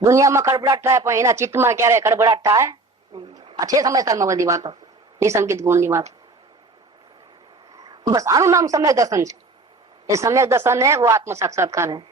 દુનિયામાં ખડબડાટ થાય પણ એના ચિત્તમાં ક્યારે ખડબડાટ થાય? આ છે સમયસરમાં બધી વાતો, નિશંકિત ગુણની વાત। बस आनु नाम सम्यक दर्शन है। ये सम्यक दर्शन है, वो आत्म साक्षात्कार है।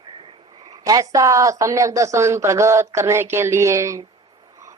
ऐसा सम्यक दर्शन प्रगट करने के लिए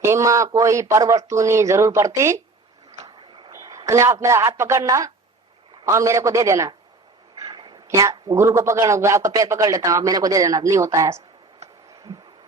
एमा कोई पर वस्तु की जरूर पड़ती। आप मेरा हाथ पकड़ना और मेरे को दे देना, क्या गुरु को पकड़ना, आपका पैर पकड़ लेता हूँ, आप मेरे को दे देना, नहीं होता है ऐसा।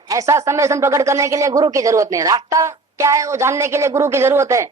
ऐसा सम्यक दर्शन प्रकट करने के लिए गुरु की जरूरत नहीं। रास्ता क्या है वो जानने के लिए गुरु की जरूरत है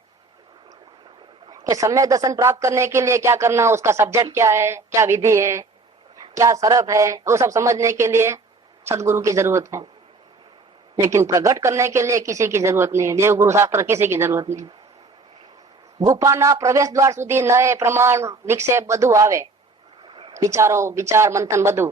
कि सम्यक दर्शन प्राप्त करने के लिए क्या करना, उसका सब्जेक्ट क्या है, क्या विधि है, क्या शर्त है, वो सब समझने के लिए सदगुरु की जरूरत है। लेकिन प्रकट करने के लिए किसी की जरूरत नहीं है। देव गुरु शास्त्र किसी की जरूरत नहीं। गुफाना प्रवेश द्वार सुधी नए प्रमाण विक्षेप बधु आवे, विचारो विचार मंथन बधु,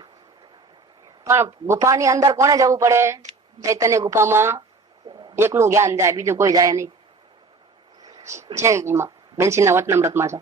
पण गुफानी अंदर कोने जवू पड़े? चैतन्य गुफामां एकलू ज्ञान जाए, बीजू कोई जाए नहीं। છે એમાં બેન્સીના વચનામૃતમાં છે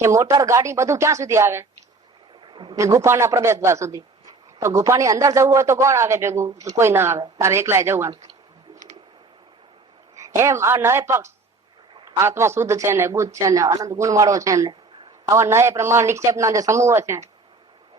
કે મોટર ગાડી બધું ક્યાં સુધી આવે? ગુફાના પ્રવેશ દ્વાર સુધી। તો ગુફાની અંદર જવું હોય તો કોણ આવે ભેગું? કોઈ ના આવે, તારે એકલા જવાનું। એમ આ નય પક્ષ આત્મા શુદ્ધ છે ને, બુદ્ધ છે ને, અનંત ગુણ વાળો છે ને, આવા નય પ્રમાણ નિક્ષેપના જે સમૂહ છે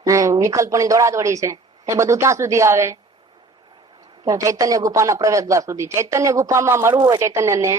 ને, વિકલ્પની દોડાદોડી છે, એ બધું ક્યાં સુધી આવે? ચૈતન્ય ગુફાના પ્રવેશ દ્વાર સુધી। ચૈતન્ય ગુફામાં મળવું હોય ચૈતન્યને,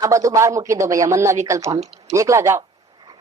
આ બધું બહાર મૂકી દો ભૈયા, મનના વિકલ્પો, એકલા જાઓ।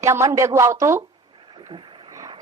ત્યાં મન ભેગું આવતું,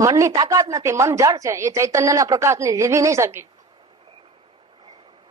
મનની તાકાત નથી, મન જળ છે, એ ચૈતન્યના પ્રકાશને જીવી નહીં શકે।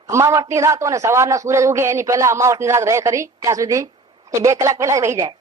અમાવસની રાત અને સવારના સૂરજ ઉગે એની પહેલા અમાવસની રાત રહે ખરી? ત્યાં સુધી એ 2 કલાક પહેલા રહી જાય।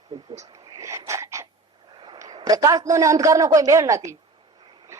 પ્રકાશનો ને અંધકારનો કોઈ મેળ નથી।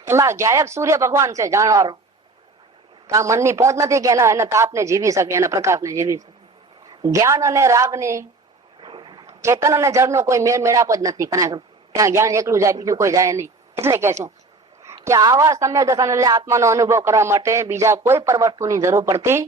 એમાં જ્ઞાયક સૂર્ય ભગવાન છે જાણવારો। આ મનની પહોંચ નથી કે એના તાપને જીવી શકે, એના પ્રકાશને જીવી શકે। જ્ઞાન અને રાગની, ચેતન અને જળનો કોઈ મેળ મેળાપ જ નથી ખરેખર। ત્યાં જ્ઞાન એકલું જાય, બીજું કોઈ જાય નહીં। એટલે કે છે કે આવા સમ્યક દર્શન એટલે આત્માનો અનુભવ કરવા માટે બીજા કોઈ પર વસ્તુની જરૂર પડતી।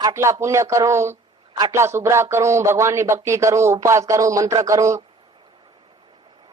આટલા પુણ્ય કરું, આટલા શુભ્રા કરું, ભગવાનની ભક્તિ કરું, ઉપવાસ કરું, મંત્ર કરું,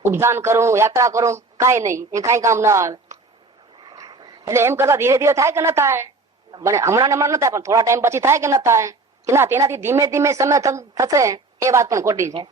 ઉપદાન કરું, યાત્રા કરું, કાંઈ નહીં, એ કાંઈ કામ ના આવે। એટલે એમ કરતા ધીરે ધીરે થાય કે ન થાય? હમણાં ન થાય, પણ થોડા ટાઈમ પછી થાય કે ન થાય? કે ના, તેનાથી ધીમે ધીમે સમય થશે, એ बात પણ ખોટી છે।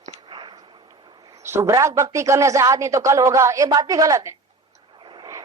शुभराग भक्ति करने से आज नहीं तो कल होगा, ये बात भी गलत है।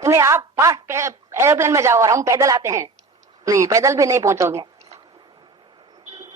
नहीं, आप फास्ट एरोप्लेन में जाओ और हम पैदल आते हैं, नहीं, पैदल भी नहीं पहुंचोगे।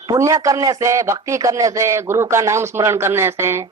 पुण्य करने से, भक्ति करने से, गुरु का नाम स्मरण करने से,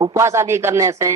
उपवास आदि करने से,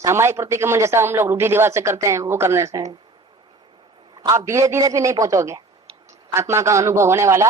सामायिक प्रतिक्रमण जैसा हम लोग रूढ़ि रिवाज से करते हैं वो करने से आप धीरे धीरे भी नहीं पहुंचोगे आत्मा का अनुभव होने वाला।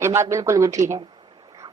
ये बात बिल्कुल भी ठीक है।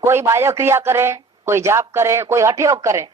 कोई बाह्य क्रिया करे, कोई जाप करे, कोई हठ योग करे,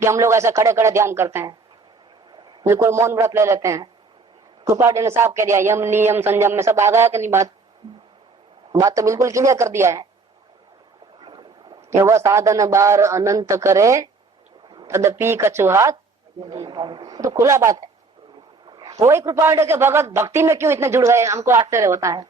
कि हम लोग ऐसा खड़े खड़े ध्यान करते हैं, बिल्कुल मौन व्रत ले लेते हैं। कृपाड़ी ने साफ कह दिया, यम नियम संयम में सब आ गया कि नहीं? बात तो बिल्कुल क्लियर कर दिया है कि वह साधन बार अनंत करे तदपि कछु हाथ, तो खुला बात है। वही कृपाड़ी के भगत भक्ति में क्यों इतने जुड़ गए, हमको आश्चर्य होता है।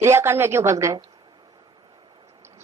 क्रियाकांड में क्यों फंस गए?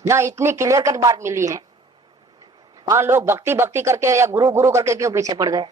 जहाँ इतनी क्लियर कट बात मिली है वहां लोग भक्ति भक्ति करके या गुरु गुरु करके क्यों पीछे पड़ गए,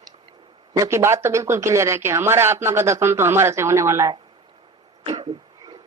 जबकि बात तो बिल्कुल क्लियर है कि हमारा आत्मा का दर्शन तो हमारे से होने वाला है।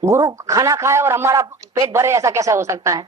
गुरु खाना खाए और हमारा पेट भरे, ऐसा कैसा हो सकता है?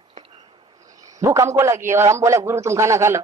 भूख हमको लगी है और हम बोले गुरु तुम खाना खा लो,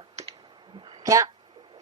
क्या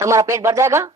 तुम्हारा पेट भर जाएगा?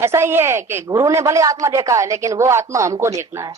ऐसा ही है कि गुरु ने भले आत्मा देखा है, लेकिन वो आत्मा हमको देखना है।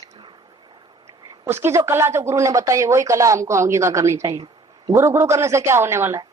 उसकी जो कला जो गुरु ने बताई वही कला हमको अंगीकार करनी चाहिए। गुरु गुरु करने से क्या होने वाला है?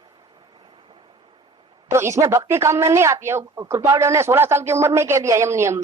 तो इसमें भक्ति काम में नहीं आती है। कृपालु ने 16 साल की उम्र में कह दिया यम नियम,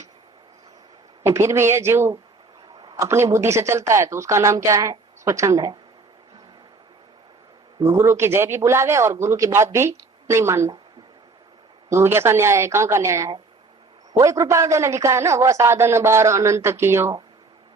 फिर भी ये जीव अपनी बुद्धि से चलता है, तो उसका नाम क्या है? स्वच्छंद है। गुरु की जय भी बुलावे और गुरु की बात भी नहीं मानना। गुरु कैसा न्याय है? कहाँ का न्याय है? वही कृपालु ने लिखा है ना, वह साधन बार अनंत कियो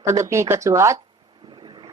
तदपि कछु हाथ।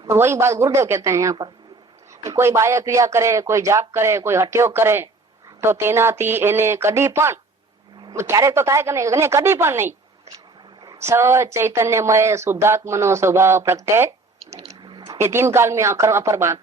तो वही बात गुरुदेव कहते हैं यहाँ पर कि कोई बाह्य क्रिया करे, कोई जाप करे, कोई हठयोग करे, तो तेनाथी एने कदी पण, क्यारेक तो थाय के नहीं, कदी पण नहीं, स चैतन्यमय शुद्धात्मनो स्वभाव प्रत्यय, ये 3 काल में अपर बात।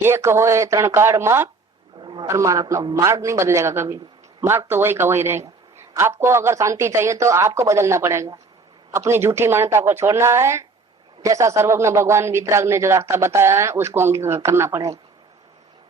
एक होए 3 काल में परमात्मा, मार्ग नहीं बदलेगा कभी, मार्ग तो वही का वही रहेगा। आपको अगर शांति चाहिए तो आपको बदलना पड़ेगा, अपनी झूठी मान्यता को छोड़ना है। जैसा सर्वज्ञ भगवान वितराग ने जो रास्ता बताया है उसको अंगीकार करना पड़ेगा।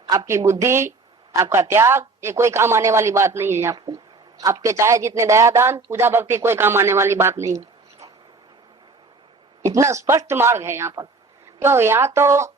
आपकी बुद्धि, आपका त्याग, ये कोई काम आने वाली बात नहीं है। आपको आपके चाहे जितने दयादान, पूजा भक्ति, कोई काम आने वाली बात नहीं है। इतना स्पष्ट मार्ग है यहाँ पर। क्यों? यहाँ तो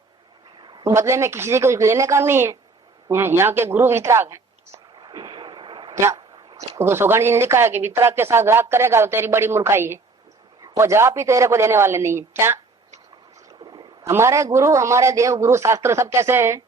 बदले में किसी को लेने का नहीं है। यहाँ के गुरु वितराग है। सोगानी जी ने लिखा है कि वितराग के साथ राग करेगा तो तेरी बड़ी मूर्खाई है। वो जवाब भी तेरे को देने वाले नहीं है। क्या हमारे गुरु, हमारे देव गुरु शास्त्र सब कैसे हैं?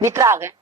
वितराग है।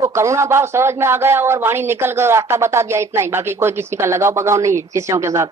तो करुणा भाव सहज में आ गया और वाणी निकल कर रास्ता बता दिया, इतना ही। बाकी कोई किसी का लगाव बगाव नहीं है शिष्यों के साथ।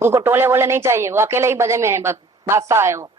उनको टोले वोले नहीं चाहिए, वो अकेले ही बजे में है, बादशाह है वो।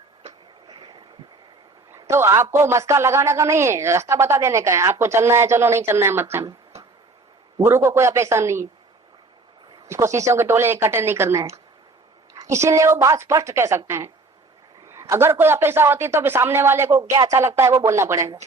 तो आपको मस्का लगाने का नहीं है, रास्ता बता देने का है। आपको चलना है चलो, नहीं चलना है मत चलो। गुरु को कोई अपेक्षा नहीं है, इसको शिष्यों के टोले इकट्ठे नहीं करने हैं। इसीलिए वो बात स्पष्ट कह सकते हैं। अगर कोई अपेक्षा होती तो भी सामने वाले को क्या अच्छा लगता है वो बोलना पड़ेगा।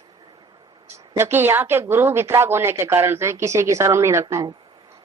जबकि यहाँ के गुरु वितराग होने के कारण से किसी की शर्म नहीं रखते हैं।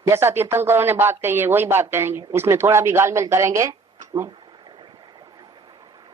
जैसा तीर्थंकरों ने बात कही है वही बात कहेंगे, इसमें थोड़ा भी गालमेल करेंगे नहीं।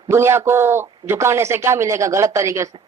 दुनिया को झुकाने से क्या मिलेगा? गलत तरीके से।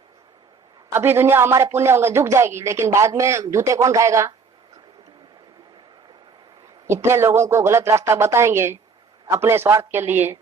अभी दुनिया हमारे पुण्य होंगे झुक जाएगी, लेकिन बाद में जूते कौन खाएगा? इतने लोगों को गलत रास्ता बताएंगे अपने स्वार्थ के लिए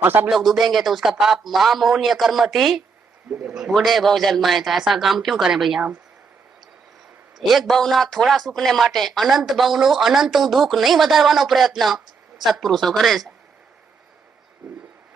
और सब लोग डूबेंगे, तो उसका पाप महामोहनीय कर्म थी बूढ़े भव जन्माए था। ऐसा काम क्यों करें भैया हम? एक भावना थोड़ा सुखने માટે અનંત ભાવનું અનંત દુઃખ नहीं વધારવાનો प्रयत्न सत्पुरुषों करे।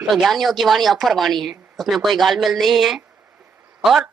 तो ज्ञानियों की वाणी अफर वाणी है, उसमें कोई गालमेल नहीं है। और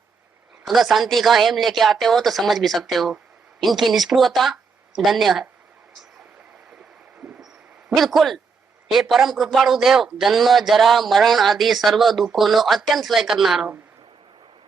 अगर शांति का एम लेके आते हो तो समझ भी सकते हो। इनकी निष्प्रुहता धन्य है बिल्कुल। ये परम कृपाळु देव जन्म जरा मरण आदि सर्व दुखों अत्यंत सह करनारो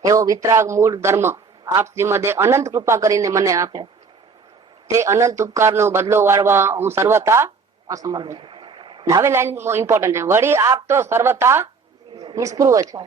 एवो वितराग मूળ धर्म आप श्रीमदे अनंत कृपा કરીને મને આપે। તે અનંત ઉપકારનો બદલો વાળવા હું સર્વથા અસમર્થ છું। હવે लाइन इम्पोर्टेंट है, वड़ी आप तो सर्वथा निष्पृह છો।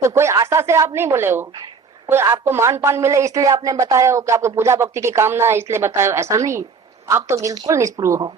तो कोई आशा से आप नहीं बोले हो, कोई आपको मान पान मिले इसलिए आपने बताया हो कि आपको पूजा भक्ति की कामना है इसलिए बताया, ऐसा नहीं। आप तो बिल्कुल निष्पृह हो,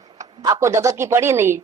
आपको जगत की पड़ी नहीं।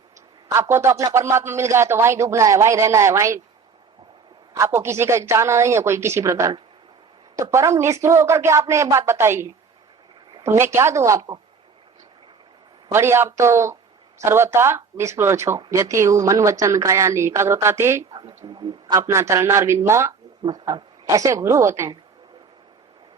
आपको तो अपना परमात्मा मिल गया तो वहीं डूबना है, वहीं रहना है, वहीं आपको किसी का चाहना नहीं है कोई किसी प्रकार। तो परम निष्क्रिय होकर के आपने ये बात बताई है, तो मैं क्या दूं आपको? વળી આપ તો સર્વથા નિષ્ફળ છો, જેથી હું મન વચન કાયાની એકાગ્રતાથી अपना चरणार विंदमा मस्ताव। ऐसे गुरु होते हैं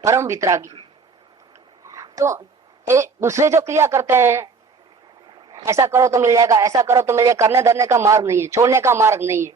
परम वितरागी। तो ये दूसरे जो क्रिया करते हैं, ऐसा करो तो मिल जाएगा, ऐसा करो तो मिल जाएगा, करने धरने का मार्ग नहीं है, छोड़ने का मार्ग नहीं है।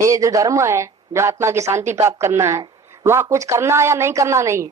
ये जो धर्म है, जो आत्मा की शांति प्राप्त करना है, वहां कुछ करना या नहीं करना नहीं है,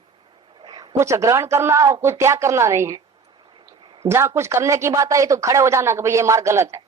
कुछ ग्रहण करना और कुछ त्याग करना नहीं है। जहाँ कुछ करने की बात आई तो खड़े हो जाना कि भाई ये मार्ग गलत है,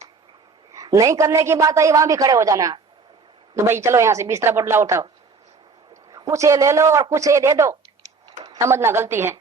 नहीं करने की बात आई वहां भी खड़े हो जाना तो भाई चलो यहाँ से बिस्तरा बदला उठाओ, कुछ ये ले लो और कुछ ये दे दो, समझना गलती है।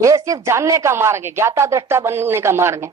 ये सिर्फ जानने का मार्ग है, ज्ञाता दृष्टा बनने का मार्ग है,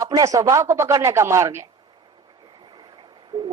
अपने स्वभाव को पकड़ने का मार्ग है।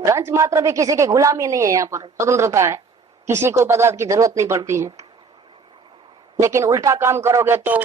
रंच मात्र भी किसी की गुलामी नहीं है, यहाँ पर स्वतंत्रता है, किसी को पदार्थ की जरूरत नहीं पड़ती है। लेकिन उल्टा काम करोगे तो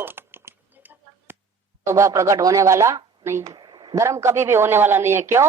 स्वभाव प्रकट होने वाला नहीं है, धर्म कभी भी होने वाला नहीं है। क्यों?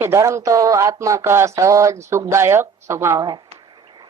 कि धर्म तो आत्मा का सहज सुखदायक स्वभाव है,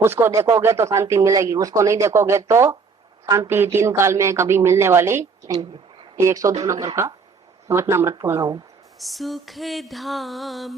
उसको देखोगे तो शांति मिलेगी, उसको नहीं देखोगे तो शांति तीन काल में कभी मिलने वाली नहीं है। ये 102 नंबर का वचनामृत पूर्ण हो। सुख धाम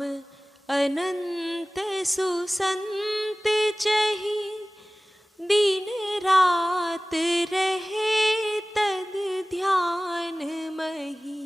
अनंत सुसंत चही, दिन रात रहे तद ध्यान मही।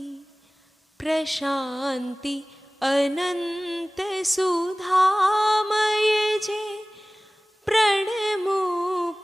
प्रशांति अनंत सुधामय जे, प्रणमो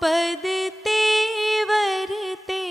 पद तेवर ते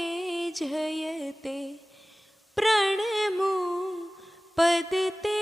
जयते, प्रणमो पद ते